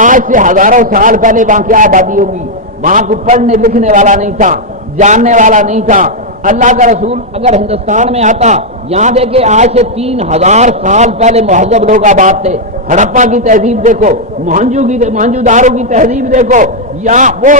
آج سے ہزاروں سال پہلے وہاں کیا آبادی ہوگی؟ وہاں کو پڑھنے لکھنے والا نہیں تھا, جاننے والا نہیں تھا. اللہ کا رسول اگر ہندوستان میں آتا, یہاں دیکھے آج سے 3000 سال پہلے مہذب لوگ آباد تھے. ہڑپا کی تہذیب دیکھو, موہنجو دارو کی تہذیب دیکھو, یا وہ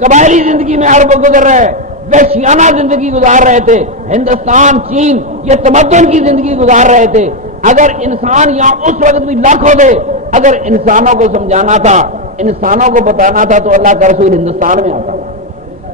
قبائلی زندگی میں عرب گزر رہے, وحشیانہ زندگی گزار رہے تھے. ہندوستان, چین یہ تمدن کی زندگی گزار رہے تھے. اگر انسان یہاں اس وقت بھی لاکھ ہو دے, اگر انسانوں کو سمجھانا تھا, انسانوں کو بتانا تھا, تو اللہ کا رسول ہندوستان میں آتا.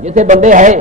جیسے بندے ہے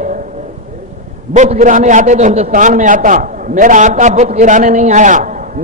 بت گرانے آتے تو ہندوستان میں آتا. میرا آقا بت گرانے نہیں آیا.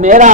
میرا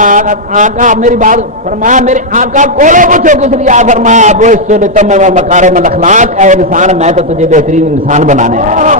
آقا, میری بات فرمایا, میرے آقا کولو پوچھو کچھ لیا, فرمایا وہ اس سے تم مکارم الاخلاق اے انسان, میں تو تجھے بہترین انسان بنانے آیا.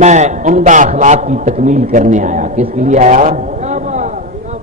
میں عمدہ اخلاق کی تکمیل کرنے آیا. کس کے لیے آیا؟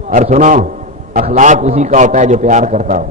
اور سنو, اخلاق اسی کا ہوتا ہے جو پیار کرتا ہو.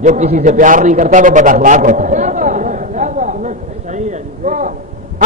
جو کسی سے پیار نہیں کرتا وہ بد اخلاق ہوتا ہے.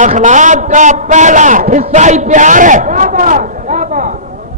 اخلاق کا پہلا حصہ ہی پیار ہے.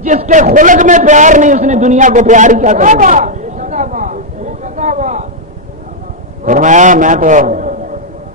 جس کے خلق میں پیار نہیں اس نے دنیا کو پیار ہی کیا کرنا. فرمایا میں تو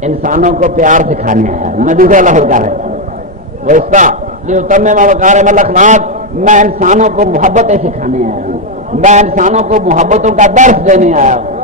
انسانوں کو پیار سکھانے آیا. میں دوسرا لفظ کر رہا ہوں وہ اس کا جو تم میں مکارم الاخلاق, میں انسانوں کو محبتیں سکھانے آیا ہوں, میں انسانوں کو محبتوں کا درس دینے آیا ہوں.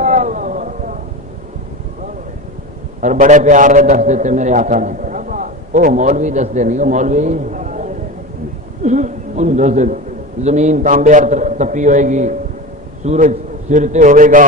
اور بڑے پیار سے درس دیتے میرے آقا نے. وہ مولوی دستے نہیں, وہ مولوی ان دس دن زمین تانبے تپی ہوئے گی, سورج سرتے ہوئے گا,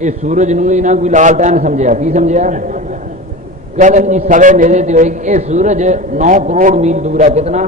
یہ سورج نو ہی نہ کوئی لالٹین سمجھا، کی سمجھا؟ کہتے ہیں جی سوے نیزے تے ہوئے گی۔ یہ سورج 9 کروڑ میل دور ہے، کتنا؟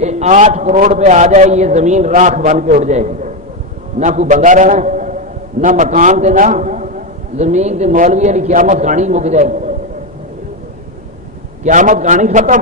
یہ 8 کروڑ پہ آ جائے یہ زمین راکھ بن کے اڑ جائے گی، نہ کوئی بندہ رہنا، نہ مکان تے نہ زمین تے مولوی والی قیامت کہانی مک جائے گی، قیامت کہانی ختم۔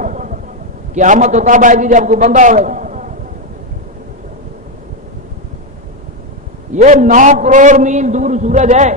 قیامت تو تب آئے گی جب کوئی بندہ ہوئے۔ یہ 9 کروڑ میل دور سورج ہے،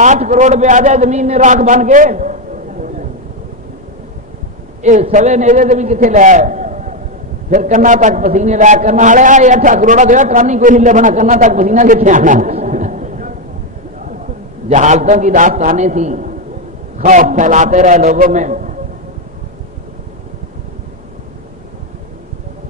8 کروڑ پہ آ جائے زمین نے راکھ بن کے، یہ سوے نیزے سے بھی کتنے لیا ہے؟ پھر کنا تک پسینے لایا، کرنا والے یہ 8 کروڑا دیا کان ہی کوئی نہیں لبنا، کنا تک پسینہ کتنے آنا؟ جہالتوں کی داستانیں تھی، خوف پھیلاتے رہے لوگوں میں۔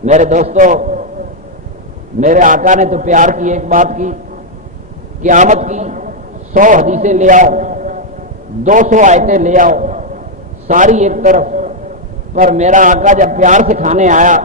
میرے دوستو، میرے آقا نے تو پیار کی ایک بات کی، قیامت کی 100 حدیثیں لے آؤ، 200 آیتیں لے آؤ، ساری ایک طرف، پر میرا آقا جب پیار سے کھانے آیا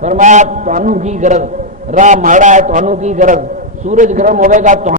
فرمایا تانوں کی غرض، راہ ماڑا ہے تانوں کی غرض، سورج گرم ہوئے گا تو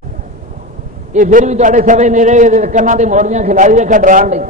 یہ پھر بھی تے سوے نہیں رہے، کنا تے موڑیاں کھلا دی رکھا ڈران نہیں۔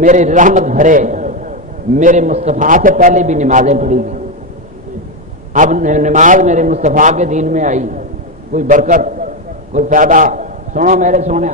میرے رحمت بھرے میرے مصطفیٰ سے پہلے بھی نمازیں پڑھی گئی، اب نماز میرے مصطفیٰ کے دین میں آئی، کوئی برکت کوئی فائدہ۔ سنو میرے سونے،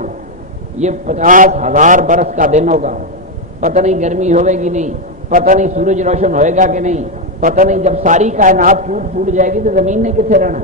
یہ 50,000 برس کا دن ہوگا، پتہ نہیں گرمی ہوئے گی نہیں، پتہ نہیں سورج روشن ہوئے گا کہ نہیں، پتہ نہیں جب ساری کائنات پھوٹ جائے گی تو زمین نے کتنے رہنا؟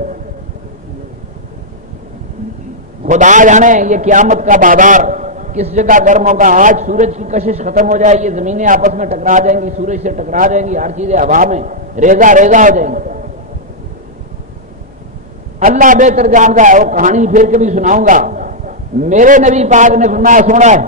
خدا جانے یہ قیامت کا بازار کس جگہ گرم ہوگا۔ آج سورج کی کشش ختم ہو جائے، یہ زمینیں آپس میں ٹکرا جائیں گی، سورج سے ٹکرا جائیں گی، ہر چیزیں ہوا میں ریزہ ریزہ ہو جائیں گی۔ اللہ بہتر جانتا ہے، وہ کہانی پھر کبھی سناؤں گا۔ میرے نبی پاک نے فرمایا سونا ہے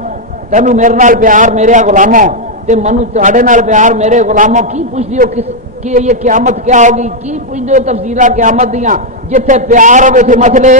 تینوں میرے نال پیار میرے غلاموں تے منو تہاڈے نال پیار میرے غلاموں، کی پوچھ دیو کس کہ یہ قیامت کیا ہوگی، کی پوچھ دیو تفصیلہ قیامت دیاں، جتھے پیار ہوے تھے مسئلے،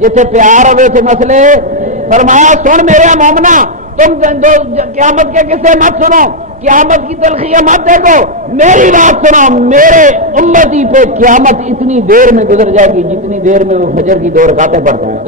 جتھے پیار ہوے تھے مسئلے۔ فرمایا سن میرے مومنا، تم قیامت کے قصے مت سنو، قیامت کی تلخیاں مت دیکھو، میری بات سنو، میرے امتی پہ قیامت اتنی دیر میں گزر جائے گی جتنی دیر میں وہ فجر کی 2 رکعتیں پڑھتے ہیں۔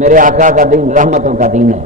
میرے آقا کا دین رحمتوں کا دین ہے،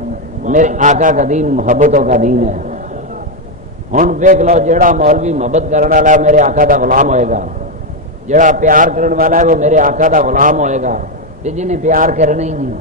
میرے آقا کا دین محبتوں کا دین ہے۔ ہن دیکھ لو جیڑا مولوی محبت کرنے والا ہے میرے آقا دا غلام ہوئے گا، جیڑا پیار کرنے والا ہے وہ میرے آقا دا غلام ہوئے گا، تے جنہیں پیار کرنا ہی نہیں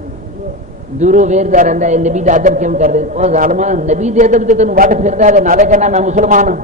دوروں ویردا رہندا ہے نبی دا ادب کیوں کر دے؟ او ظالما نبی دے ادب تے تینوں وٹ پھردا ہے تے نالے کہنا میں مسلمان ہوں۔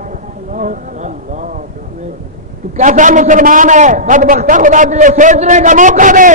تو کیسا مسلمان ہے؟ بدبختہ، خدا تجھے سوچنے کا موقع دے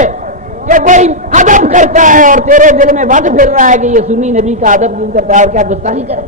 کہ کوئی ادب کرتا ہے اور تیرے دل میں وٹ پھر رہا ہے کہ یہ سنی نبی کا ادب کیوں کرتا ہے اور کیا گستاخی کرے۔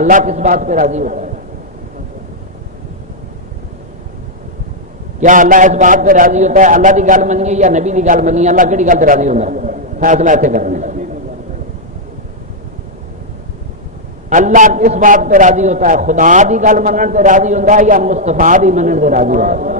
اللہ کس بات پہ راضی ہوتا ہے؟ کیا اللہ اس بات پہ راضی ہوتا ہے اللہ کی گل منیے یا نبی کی گل منیے؟ اللہ کہڑی گل پہ راضی ہوتا ہے؟ فیصلہ ایسے کرنا۔ اللہ کس بات پہ راضی ہوتا ہے؟ خدا کی گل منن سے راضی ہوتا ہے یا مصطفیٰ کی منن سے راضی ہوتا ہے؟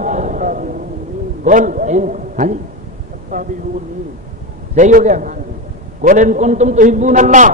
ہاں جی صحیح ہو گیا۔ قل ان کنتم تحبون اللہ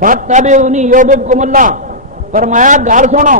فاتبعونی یحببکم اللہ۔ فرمایا گل سنو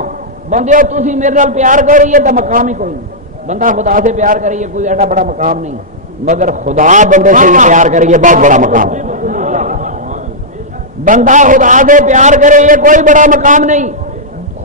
بندیو، تسی میرے نال پیار کریے تو مقام ہی کوئی نہیں، بندہ خدا سے پیار کریے کوئی ایڈا بڑا مقام نہیں، مگر خدا بندے سے بھی پیار کریے بہت بڑا مقام ہے۔ بندہ خدا سے پیار کرے یہ کوئی بڑا مقام نہیں،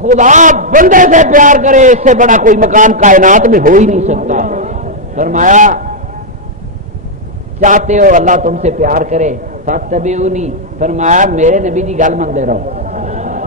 خدا بندے سے پیار کرے اس سے بڑا کوئی مقام کائنات میں ہو ہی نہیں سکتا۔ فرمایا چاہتے ہو اللہ تم سے پیار کرے فاتبعونی، فرمایا میرے نبی کی گل منتے رہو۔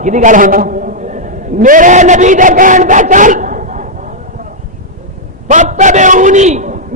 کدی گل ہونا؟ میرے نبی دے کہن تے چل، فاتبعونی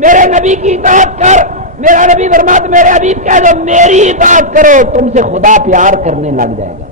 میرے نبی کی اطاعت کر۔ میرا نبی فرماتا میرے حبیب کہہ دو میری اطاعت کرو، تم سے خدا پیار کرنے لگ جائے گا۔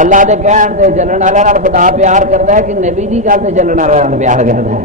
اللہ دے کہن تے چلن والا نال خدا پیار کرتا ہے کہ نبی دی گل تے چلن والا نال پیار کرتا ہے؟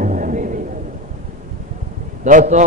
دوستو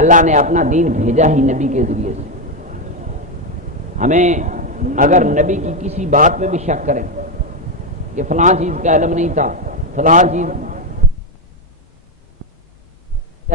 اللہ نے اپنا دین بھیجا ہی نبی کے ذریعے سے۔ ہمیں اگر نبی کی کسی بات پہ بھی شک کریں کہ فلاں چیز کا علم نہیں تھا، فلاں چیز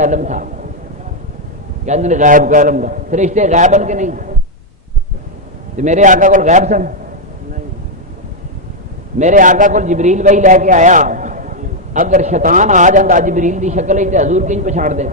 علم تھا، کہتے غائب کا علم تھا، فرشتے غائب ان کے نہیں؟ تو میرے آقا کو غائب سن؟ میرے آقا کو جبریل بھائی لے کے آیا، اگر شیطان آ جاتا جبریل دی شکل ہی تو حضور کہیں پچھاڑ دے؟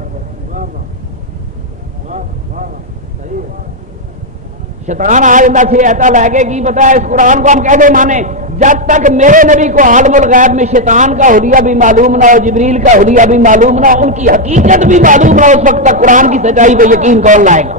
شیطان آ جاتا سی ایسا لے کے کی پتا ہے اس قرآن کو ہم کیسے مانے؟ جب تک میرے نبی کو عالم الغیب میں شیطان کا حلیہ بھی معلوم نہ ہو، جبریل کا حلیہ بھی معلوم نہ ہو، ان کی حقیقت بھی معلوم نہ ہو، اس وقت تک قرآن کی سچائی پہ یقین کون لائے گا؟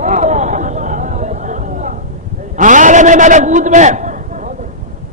عالم ملکوت میں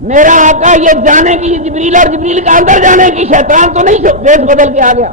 میرا آقا یہ جانے کی جبریل اور جبریل کا اندر جانے کی شیطان تو نہیں بیس بدل کے آ گیا۔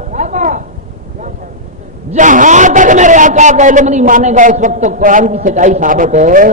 جہاں تک میرے آقا کا علم نہیں مانے گا اس وقت تک قرآن کی سچائی ثابت ہے۔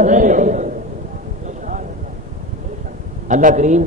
اللہ کریم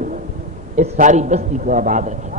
اس ساری بستی کو آباد رکھے۔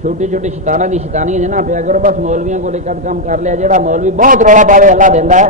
چھوٹے چھوٹے شیطانہ دی شیطانیاں جنا پیا کرو، بس مولویوں کو لے کر کام کر لیا، جڑا مولوی بہت رولا پاوے اللہ دینا ہے،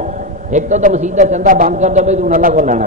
ایک تو مسیح کا چندہ بند کر دو بھائی تم اللہ کو لینا،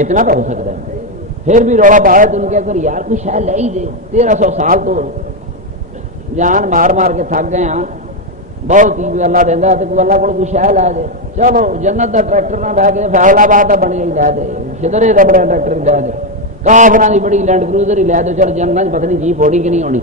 اتنا تو ہو سکتا ہے۔ پھر بھی رولا پاوے تو ان کے اگر یار کچھ ہے لے ہی دے، 1300 سال تو جان مار مار کے تھک گئے ہاں، بہت ہی اللہ دینا ہے تو اللہ کو کچھ ہے لے دے، چلو جنت کا ٹریکٹر نہ لے کے فیصل آباد کا بنے ہی لے دے، شدرے کا بڑا ٹریکٹر ہی لے دے، کافراں دی بڑی لینڈ کروزر ہی لے دو، چلو جنت پتہ نہیں جیپ ہونی کہ نہیں ہونی،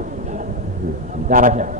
سارا شہر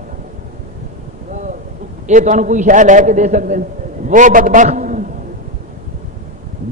یہ تمہیں کوئی شہ لے کے دے سکتے ہیں؟ وہ بدبخت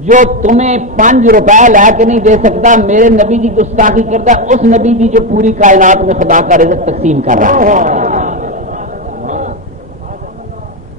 جو تمہیں 5 روپے لے کے نہیں دے سکتا، میرے نبی کی گستاخی کرتا ہے اس نبی کی جو پوری کائنات میں خدا کا رزق تقسیم کر رہا ہے۔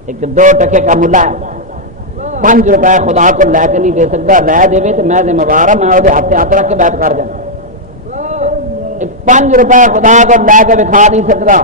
ایک 2 ٹکے کا ملا ہے، 5 روپے خدا کو لے کے نہیں دے سکتا، لے دے تو میں ذمہ دار ہوں، میں وہ ہاتھ رکھ کے بیعت کر جانا۔ 5 روپے خدا کو لے کے دکھا نہیں سکتا،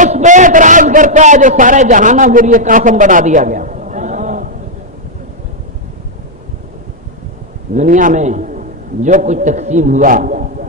اس پہ اعتراض کرتا ہے جو سارے جہانوں کے لیے قاسم بنا دیا گیا۔ دنیا میں جو کچھ تقسیم ہوا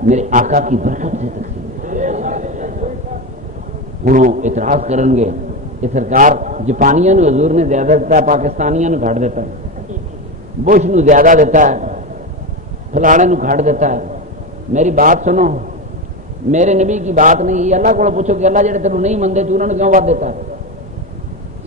میرے آقا کی برکت سے تقسیم ہوں اعتراض کریں گے کہ سرکار جاپانیوں نے حضور نے زیادہ دیتا ہے، پاکستانیوں نے گھٹ دیتا ہے، بش نو زیادہ دیتا ہے، فلانے نو گھٹ دیتا ہے۔ میری بات سنو، میرے نبی کی بات نہیں، یہ اللہ کو پوچھو کہ اللہ جڑے تینوں نہیں منتے تو انہوں نے کیوں وعدہ دیتا ہے؟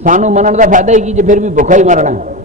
سانو منن کا فائدہ ہی کی جی پھر بھی بھوکا ہی مرنا ہے،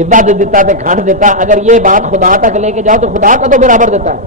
عبادت دیتا تے کھٹ دیتا۔ اگر یہ بات خدا تک لے کے جاؤ تو خدا کا تو برابر دیتا ہے۔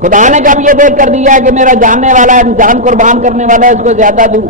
خدا نے کب یہ دیکھ کر دیا کہ میرا جاننے والا ہے، جان قربان کرنے والا ہے، اس کو زیادہ دوں؟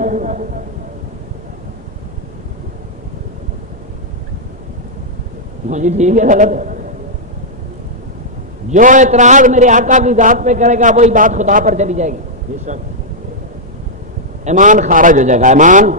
جی ٹھیک ہے، غلط ہے۔ جو اعتراض میرے آقا کی ذات پہ کرے گا وہی بات خدا پر چلی جائے گی، ایمان خارج ہو جائے گا۔ ایمان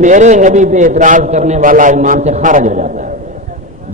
میرے نبی پہ اعتراض کرنے والا ایمان سے خارج ہو جاتا ہے۔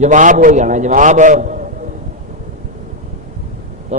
جواب وہی آنا ہے، جواب تو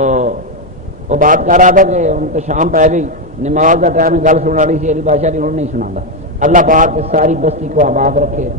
وہ بات کر رہا تھا کہ ان کو شام پہ گئی، نماز کا ٹائم گل سنانی سی، علی بادشاہ انہوں نے نہیں سنا۔ اللہ پاک اس ساری بستی کو آباد رکھے،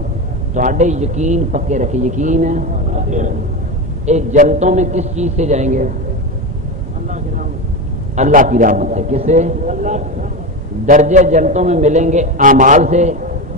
تھوڑے یقین پکے رکھے۔ یقین ہے ایک جنتوں میں کس چیز سے جائیں گے؟ اللہ کی رحمت سے۔ کس سے؟ درجے جنتوں میں ملیں گے اعمال سے،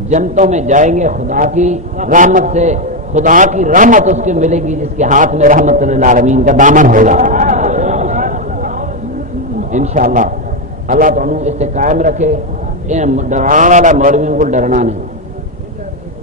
جنتوں میں جائیں گے خدا کی رحمت سے۔ خدا کی رحمت اس کے ملے گی جس کے ہاتھ میں رحمت للعالمین کا دامن ہوگا انشاءاللہ۔ اللہ تعالیٰ اس سے قائم رکھے۔ ڈرانا والا مولویوں کو ڈرنا نہیں۔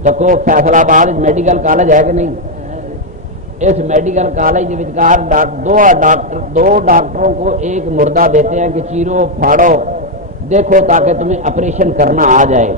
دیکھو فیصل آباد میڈیکل کالج ہے کہ نہیں؟ اس میڈیکل کالج کے وچکار دو ڈاکٹروں کو ایک مردہ دیتے ہیں کہ چیرو پھاڑو دیکھو تاکہ تمہیں آپریشن کرنا آ جائے۔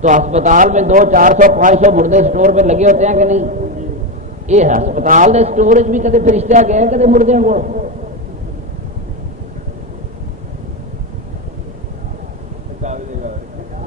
تو ہسپتال میں 200 400 500 مردے سٹور پہ لگے ہوتے ہیں کہ نہیں؟ یہ ہسپتال کے سٹورج بھی کدے فرشتہ گئے کدے مردے کو؟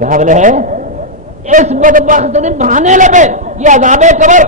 قابل ہے اس بدبخت نے بہانے لگے۔ یہ عذاب قبر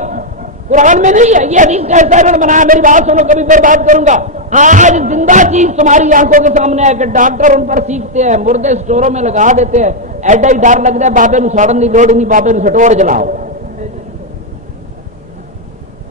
قرآن میں نہیں ہے، یہ حدیث کا حصہ بنایا۔ میری بات سنو، کبھی پھر بات کروں گا۔ آج زندہ چیز تمہاری آنکھوں کے سامنے ہے کہ ڈاکٹر ان پر سیکھتے ہیں، مردے سٹوروں میں لگا دیتے ہیں۔ ایڈا ہی ڈر لگتا ہے بابے نو سڑن کی لوڑ نہیں، بابے نو سٹور چلاؤ۔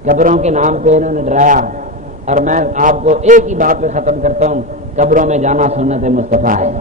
قبروں کے نام پہ انہوں نے ڈرایا۔ اور میں آپ کو ایک ہی بات پہ ختم کرتا ہوں، قبروں میں جانا سنت مصطفیٰ ہے۔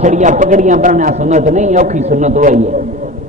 چھڑیاں پکڑیاں بننا سنت نہیں، اوکھی سنت وہی ہے۔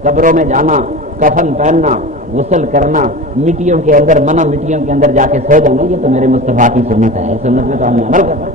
قبروں میں جانا، کفن پہننا، غسل کرنا مٹیوں کے اندر منع مٹیوں کے اندر جا کے سو جانا، یہ تو میرے مصطفیٰ کی سنت ہے، سنت میں تو ہم نے عمل کرنا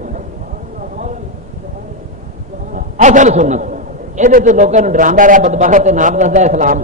اصل سنت یہ تو لوگوں نے ڈرانا رہا بدبخت نام دستا اسلام۔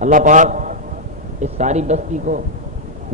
اللہ پاک اس ساری بستی کو،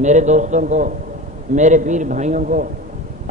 میرے دوستوں کو، میرے پیر بھائیوں کو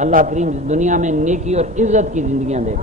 اللہ کریم دنیا میں نیکی اور عزت کی زندگیاں دے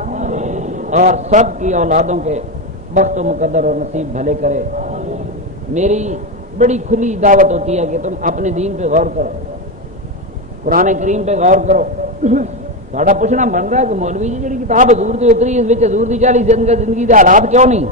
اور سب کی اولادوں کے بخت و مقدر اور نصیب بھلے کرے۔ میری بڑی کھلی دعوت ہوتی ہے کہ تم اپنے دین پہ غور کرو، قرآن کریم پہ غور کرو۔ تھوڑا پوچھنا بن رہا ہے کہ مولوی جی جی کتاب حضور سے اتری اس حضور کی 40 زندگی کے حالات کیوں نہیں؟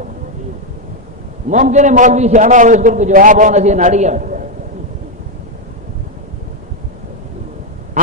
ممکن ہے مولوی سیاح ہو اس کو کوئی جواب ہو نسی ناڑی ہے۔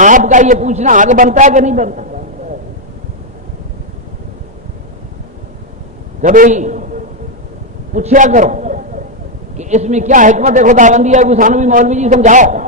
آپ کا یہ پوچھنا حق بنتا ہے کہ نہیں بنتا؟ کبھی پوچھا کرو کہ اس میں کیا حکمت خداوندی ہے، کوئی سانو بھی مولوی جی سمجھاؤ۔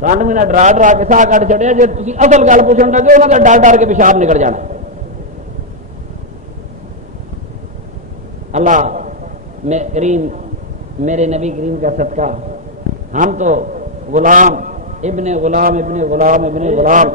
3 منٹ ڈرا ڈرا کے ساہ کٹ چڑیا، جی تھی اصل گل پوچھنے لگے انہوں نے ڈر ڈر کے پیشاب نکل جانا۔ اللہ کریم میرے نبی کریم کا صدقہ ہم تو غلام ابن غلام ابن غلام ابن غلام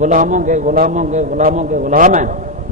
غلاموں کے غلاموں کے غلاموں کے غلام ہیں۔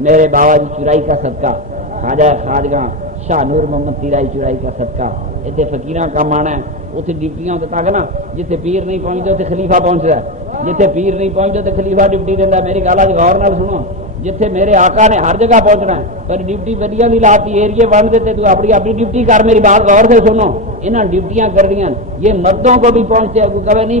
میرے بابا جی چورائی کا صدقہ، خواجہ خواجگاں شاہ نور محمد تیرائی چورائی کا صدقہ، اتنے فقیراں کام آنا ہے، اتنے ڈپٹیاں ہوتے تک نا جتنے پیر نہیں پہنچتے اتنے خلیفہ پہنچتا ہے، جتنے پیر نہیں پہنچتے تو خلیفہ ڈپٹی دینا ہے۔ میری گل آج غور نال سنو، جتنے میرے آقا نے ہر جگہ پہنچنا ہے پر ڈپٹی ودیا نہیں لاتی، ایریے ونڈ دیتے تو اپنی اپنی ڈپٹی کر۔ میری بات غور سے سنو، انہاں ڈپٹیاں کر دیا یہ مردوں کو بھی پہنچتے ہیں، کوئی کبھی نہیں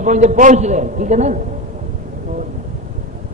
پہنچتے، پہنچتے ٹھیک ہے نا،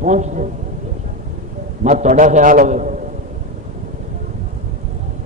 پہنچتے مت تھوڑا خیال ہوئے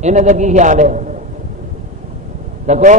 انہیں کا کی خیال ہے؟ دیکھو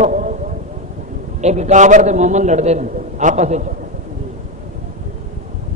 ایک کافر تے مومن لڑتے ہیں آپس میں،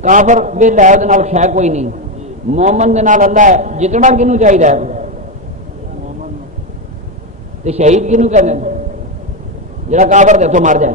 کافر ویلا ہے وہ شہ کوئی نہیں، مومن دے نال اللہ ہے، جتنا کنوں چاہیے تے شہید کنوں کہتے ہیں؟ جڑا کافر دے ہتھوں مر جائے،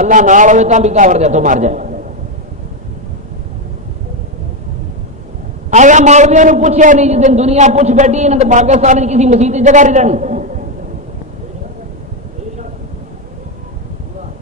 اللہ نال ہوئے تاں بھی کافر دے ہتھوں مر جائے۔ آیا مولویوں نے پوچھا نہیں، جس دن دنیا پوچھ بیٹھی انہوں نے پاکستان میں کسی مسیح کی جگہ نہیں رہنی۔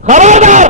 خبردار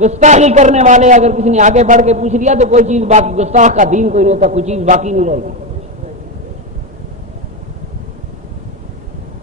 گستاخی کرنے والے اگر کسی نے آگے بڑھ کے پوچھ لیا تو کوئی چیز باقی، گستاخ کا دین کوئی نہیں ہوتا، کوئی چیز باقی نہیں رہے گی۔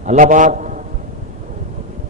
اللہ پاک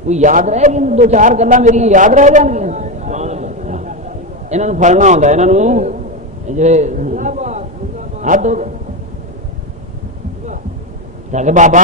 کوئی یاد رہے گی، 2-4 گلاں میری یاد رہ جان گیا، انہوں نے پڑھنا ہوتا ہے، انہوں جو ہاتھ ہو کہ بابا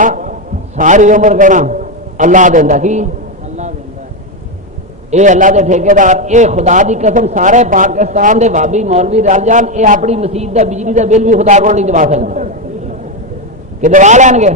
ساری عمر کہنا اللہ دینا کی اے اللہ دے ٹھیکیدار، اے خدا دی قسم سارے پاکستان دے بابی مولوی رل جان، اے اپنی مسجد دا بجلی دا بل بھی خدا کو نہیں دوا سکتے کہ دوا لین گے؟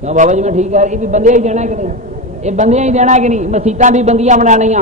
کیوں بابا جی میں ٹھیک ہے، یہ بھی بندیاں ہی دینا کہ نہیں؟ یہ بندیاں ہی دینا کہ نہیں؟ مسیتاں بھی بندیاں بنانی،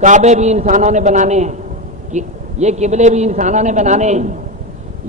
کعبے بھی انسانوں نے بنانے ہیں، یہ قبلے بھی انسانوں نے بنانے ہیں،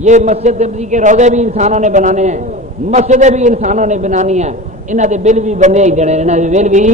یہ مسجد نبوی کے روضے بھی انسانوں نے بنانے ہیں، مسجدیں بھی انسانوں نے بنانی ہیں، انہوں نے بل بھی بندے ہی دینے، انہوں نے بل بھی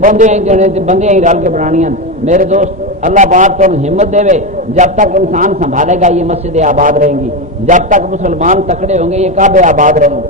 بندے ہی دینے، بندے ہی رل کے بنانی ہیں۔ میرے دوست اللہ پاک تو ہمت دے، جب تک انسان سنبھالے گا یہ مسجدیں آباد رہیں گی، جب تک مسلمان تکڑے ہوں گے یہ کعبے آباد رہیں گے،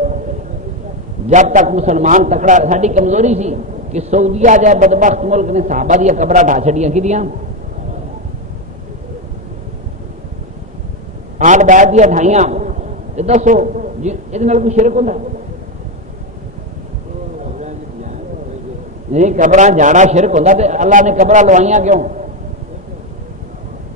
جب تک مسلمان تکڑا۔ ساری کمزوری سی کہ سعودیہ جائے بدبخت ملک نے صحابہ دیا قبرہ ڈھا چھڑیاں کدیاں، آل بیت دیا ڈھائیاں، دسو جی یہ کوئی شرک ہوتا نہیں؟ قبرہ جاڑا شرک ہوتا تو اللہ نے قبرہ لوائیاں کیوں؟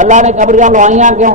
اللہ نے قبریں لوائیاں کیوں؟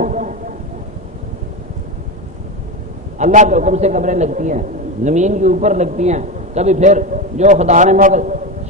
اللہ کے حکم سے قبریں لگتی ہیں، زمین کے اوپر لگتی ہیں، کبھی پھر جو خدا نے مگر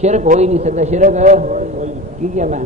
شرک ہو ہی نہیں سکتا۔ شرک کی کیا میں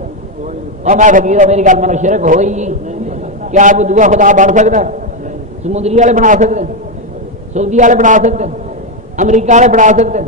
اور میں فقیر میری گل مانو، شرک ہو ہی کیا کوئی دعا خدا بن سکتا ہے؟ سمندری والے بنا سکتے، سعودی والے بنا سکتے، امریکہ والے بنا سکتے،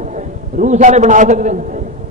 روس والے بنا سکتے،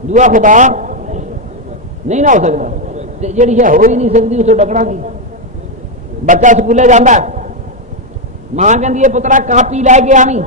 دعا خدا نہیں نہ ہو سکتا جیڑی ہے ہو ہی نہیں سکتی، اس کو ڈکنا کی۔ بچہ سکولے جانا ہے، ماں کہتی ہے پترا کاپی لے کے آویں،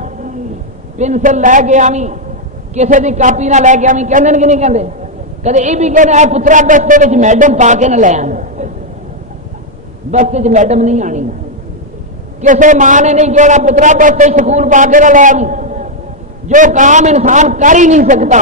پنسل لے کے آویں، کسی کی کاپی نہ لے کے آویں، کہتے کہ نہیں کہتے؟ کدے یہ بھی کہنا ہے پترا بستے میں میڈم پا کے نہ لے آنا، بس میڈم نہیں آنی، کسی ماں نے نہیں کہنا پترا بس سکول پا کے نہ لا، جو کام انسان کر ہی نہیں سکتا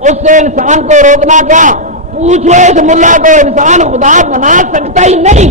اس سے انسان کو روکنا کیا؟ پوچھو اس ملا کو، انسان خدا بنا سکتا ہی نہیں،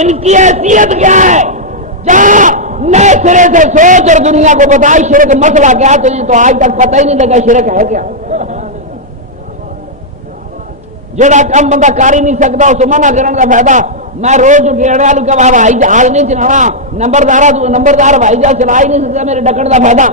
ان کی حیثیت کیا ہے؟ جا نئے سرے سے سوچ اور دنیا کو بتا شرک مسئلہ کیا، تجھے تو آج تک پتہ ہی نہیں لگا شرک ہے کیا۔ جڑا کم بندہ کر ہی نہیں سکتا اس منع کرنے کا فائدہ، میں روز گیڑے والوں کہ ہوائی جہاز نہیں چلانا، نمبردار ہوائی جہاز چلا ہی نہیں سکتا، میرے ڈکن کا فائدہ۔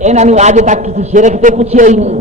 انہوں نے آج تک کسی شرک سے پوچھے ہی نہیں،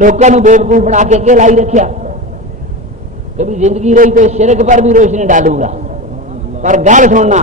لوگوں نے بیوقوف بنا کے لائی رکھیا، کبھی زندگی رہی تو شرک پر بھی روشنی ڈالوں گا، پر گل سننا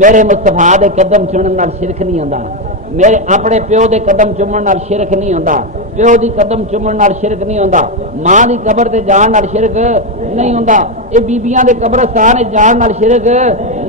میرے مصطفیٰ دے قدم چنن نال شرک نہیں ہوندا، میرے اپنے پیو دے قدم چومن نال شرک نہیں ہوندا، پیو دی قدم چومن نال شرک نہیں ہوندا، ماں دی قبر تے جان نال شرک نہیں ہوندا، اے بیبییاں دے قبرستان جان نال شرک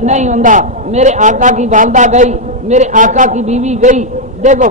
نہیں ہوندا۔ میرے آقا کی والدہ گئی، میرے آقا کی بیوی گئی، دیکھو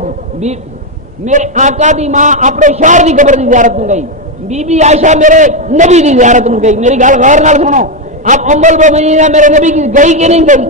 میرے آقا دی ماں اپنے شوہر دی قبر دی زیارت میں گئی، بی بی عائشہ میرے نبی دی زیارت میں گئی، میری گل غور نال سنو، اب ام المؤمنین میرے نبی کی گئی کہ نہیں گئی؟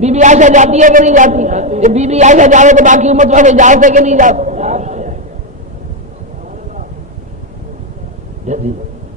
بی بی عائشہ جاتی ہے کہ نہیں جاتی؟ بی بی عائشہ جاوے تو باقی امت والے جا سکے کہ نہیں جا سکتے؟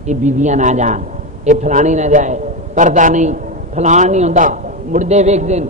یہ بیویاں نہ جان، یہ فلانی نہ جائے، پردہ نہیں، فلان نہیں ہوتا، مردے ویک دین،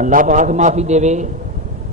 اللہ پاک معافی دے،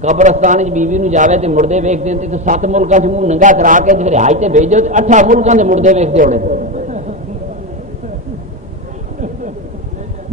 قبرستان بیوی نو جاوے تے مردے ویک دین تے 7 ملکاں چ منہ ننگا کرا کے پھر حج تے بھیجو، 8 ملکاں دے مردے ویکھدے ہونے،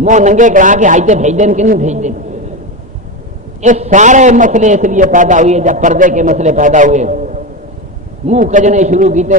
منہ ننگے کرا کے حج تے بھیج دین کہ نہیں بھیج دین۔ یہ سارے مسئلے اس لیے پیدا ہوئے جب پردے کے مسئلے پیدا ہوئے، منہ کجنے شروع کیتے،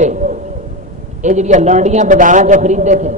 یہ جڑیاں لانڈیاں بازاراں چ خریدتے تھے،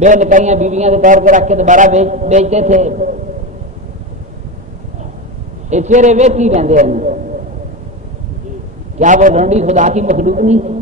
بے نکائیاں بیویاں کے طور پہ رکھ کے دوبارہ بیچتے تھے، یہ چہرے ویکھی رہتے ہیں، کیا وہ لانڈی خدا کی مخلوق نہیں تھی؟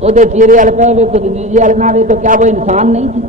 وہ چہرے والے پہ وے دوجے والے نہ وے تو کیا وہ انسان نہیں تھی؟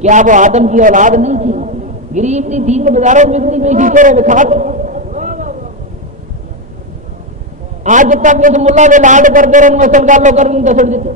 کیا وہ آدم کی اولاد نہیں تھی؟ غریب نہیں تھی تو بازاروں میں اتنی پہ چہرے دکھا کے آج تک اس ملا کے لاڈ کرتے رہے، اصل گالوں کر دس دیتے۔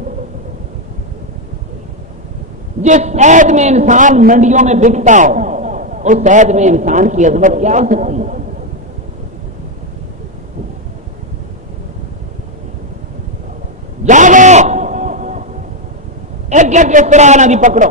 جس عید میں انسان منڈیوں میں بکتا ہو اس عید میں انسان کی عظمت کیا ہو سکتی ہے؟ جاؤ ایک ایک اس طرح نہ بھی پکڑو،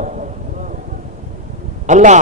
اللہ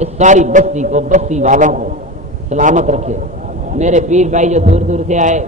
اس ساری بستی کو، بستی والوں کو سلامت رکھے، میرے پیر بھائی جو دور دور سے آئے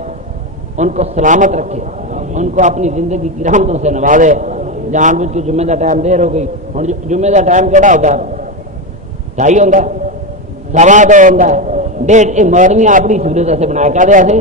ان کو سلامت رکھے، ان کو اپنی زندگی کی رحمتوں سے نوازے۔ جان بوجھ کے جمعے کا ٹائم دیر ہو گئی، ہوں جمعے کا ٹائم کہڑا ہوتا؟ 2:30 ہوتا، 2:15 ہوتا، 1:30۔ یہ مولوی اپنی سہولت سے بنایا کیا دیا سے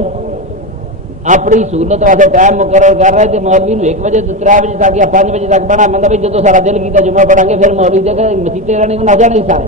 اپنی سہولت واسطے ٹائم مقرر کر رہے تھے، مولوی 1 بجے تو 3 بجے تک یا 5 بجے تک بنا، میں جب سارا دل کیا جمعہ پڑھا گے پھر مولوی دے مسیطے رہنے کو نہ جانے سارے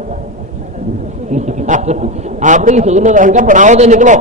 اپنی سہولت رکھ کے پڑھاؤ تو نکلو۔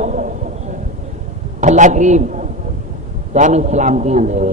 اللہ کریم تمہیں سلامتیاں دے،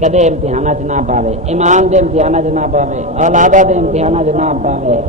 کدے امتحانات نہ پاوے، ایمان دے امتحانات نہ پاوے، اولادہ دے امتحانات نہ پاوے،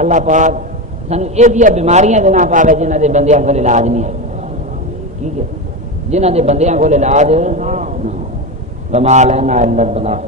اللہ پاک سانو یہ بیماریاں نہ پاوے جنہ دے بندیاں کو علاج نہیں ہے، ٹھیک ہے، جنہ دے بندیاں کو علاج وما لینا الا البلاغ۔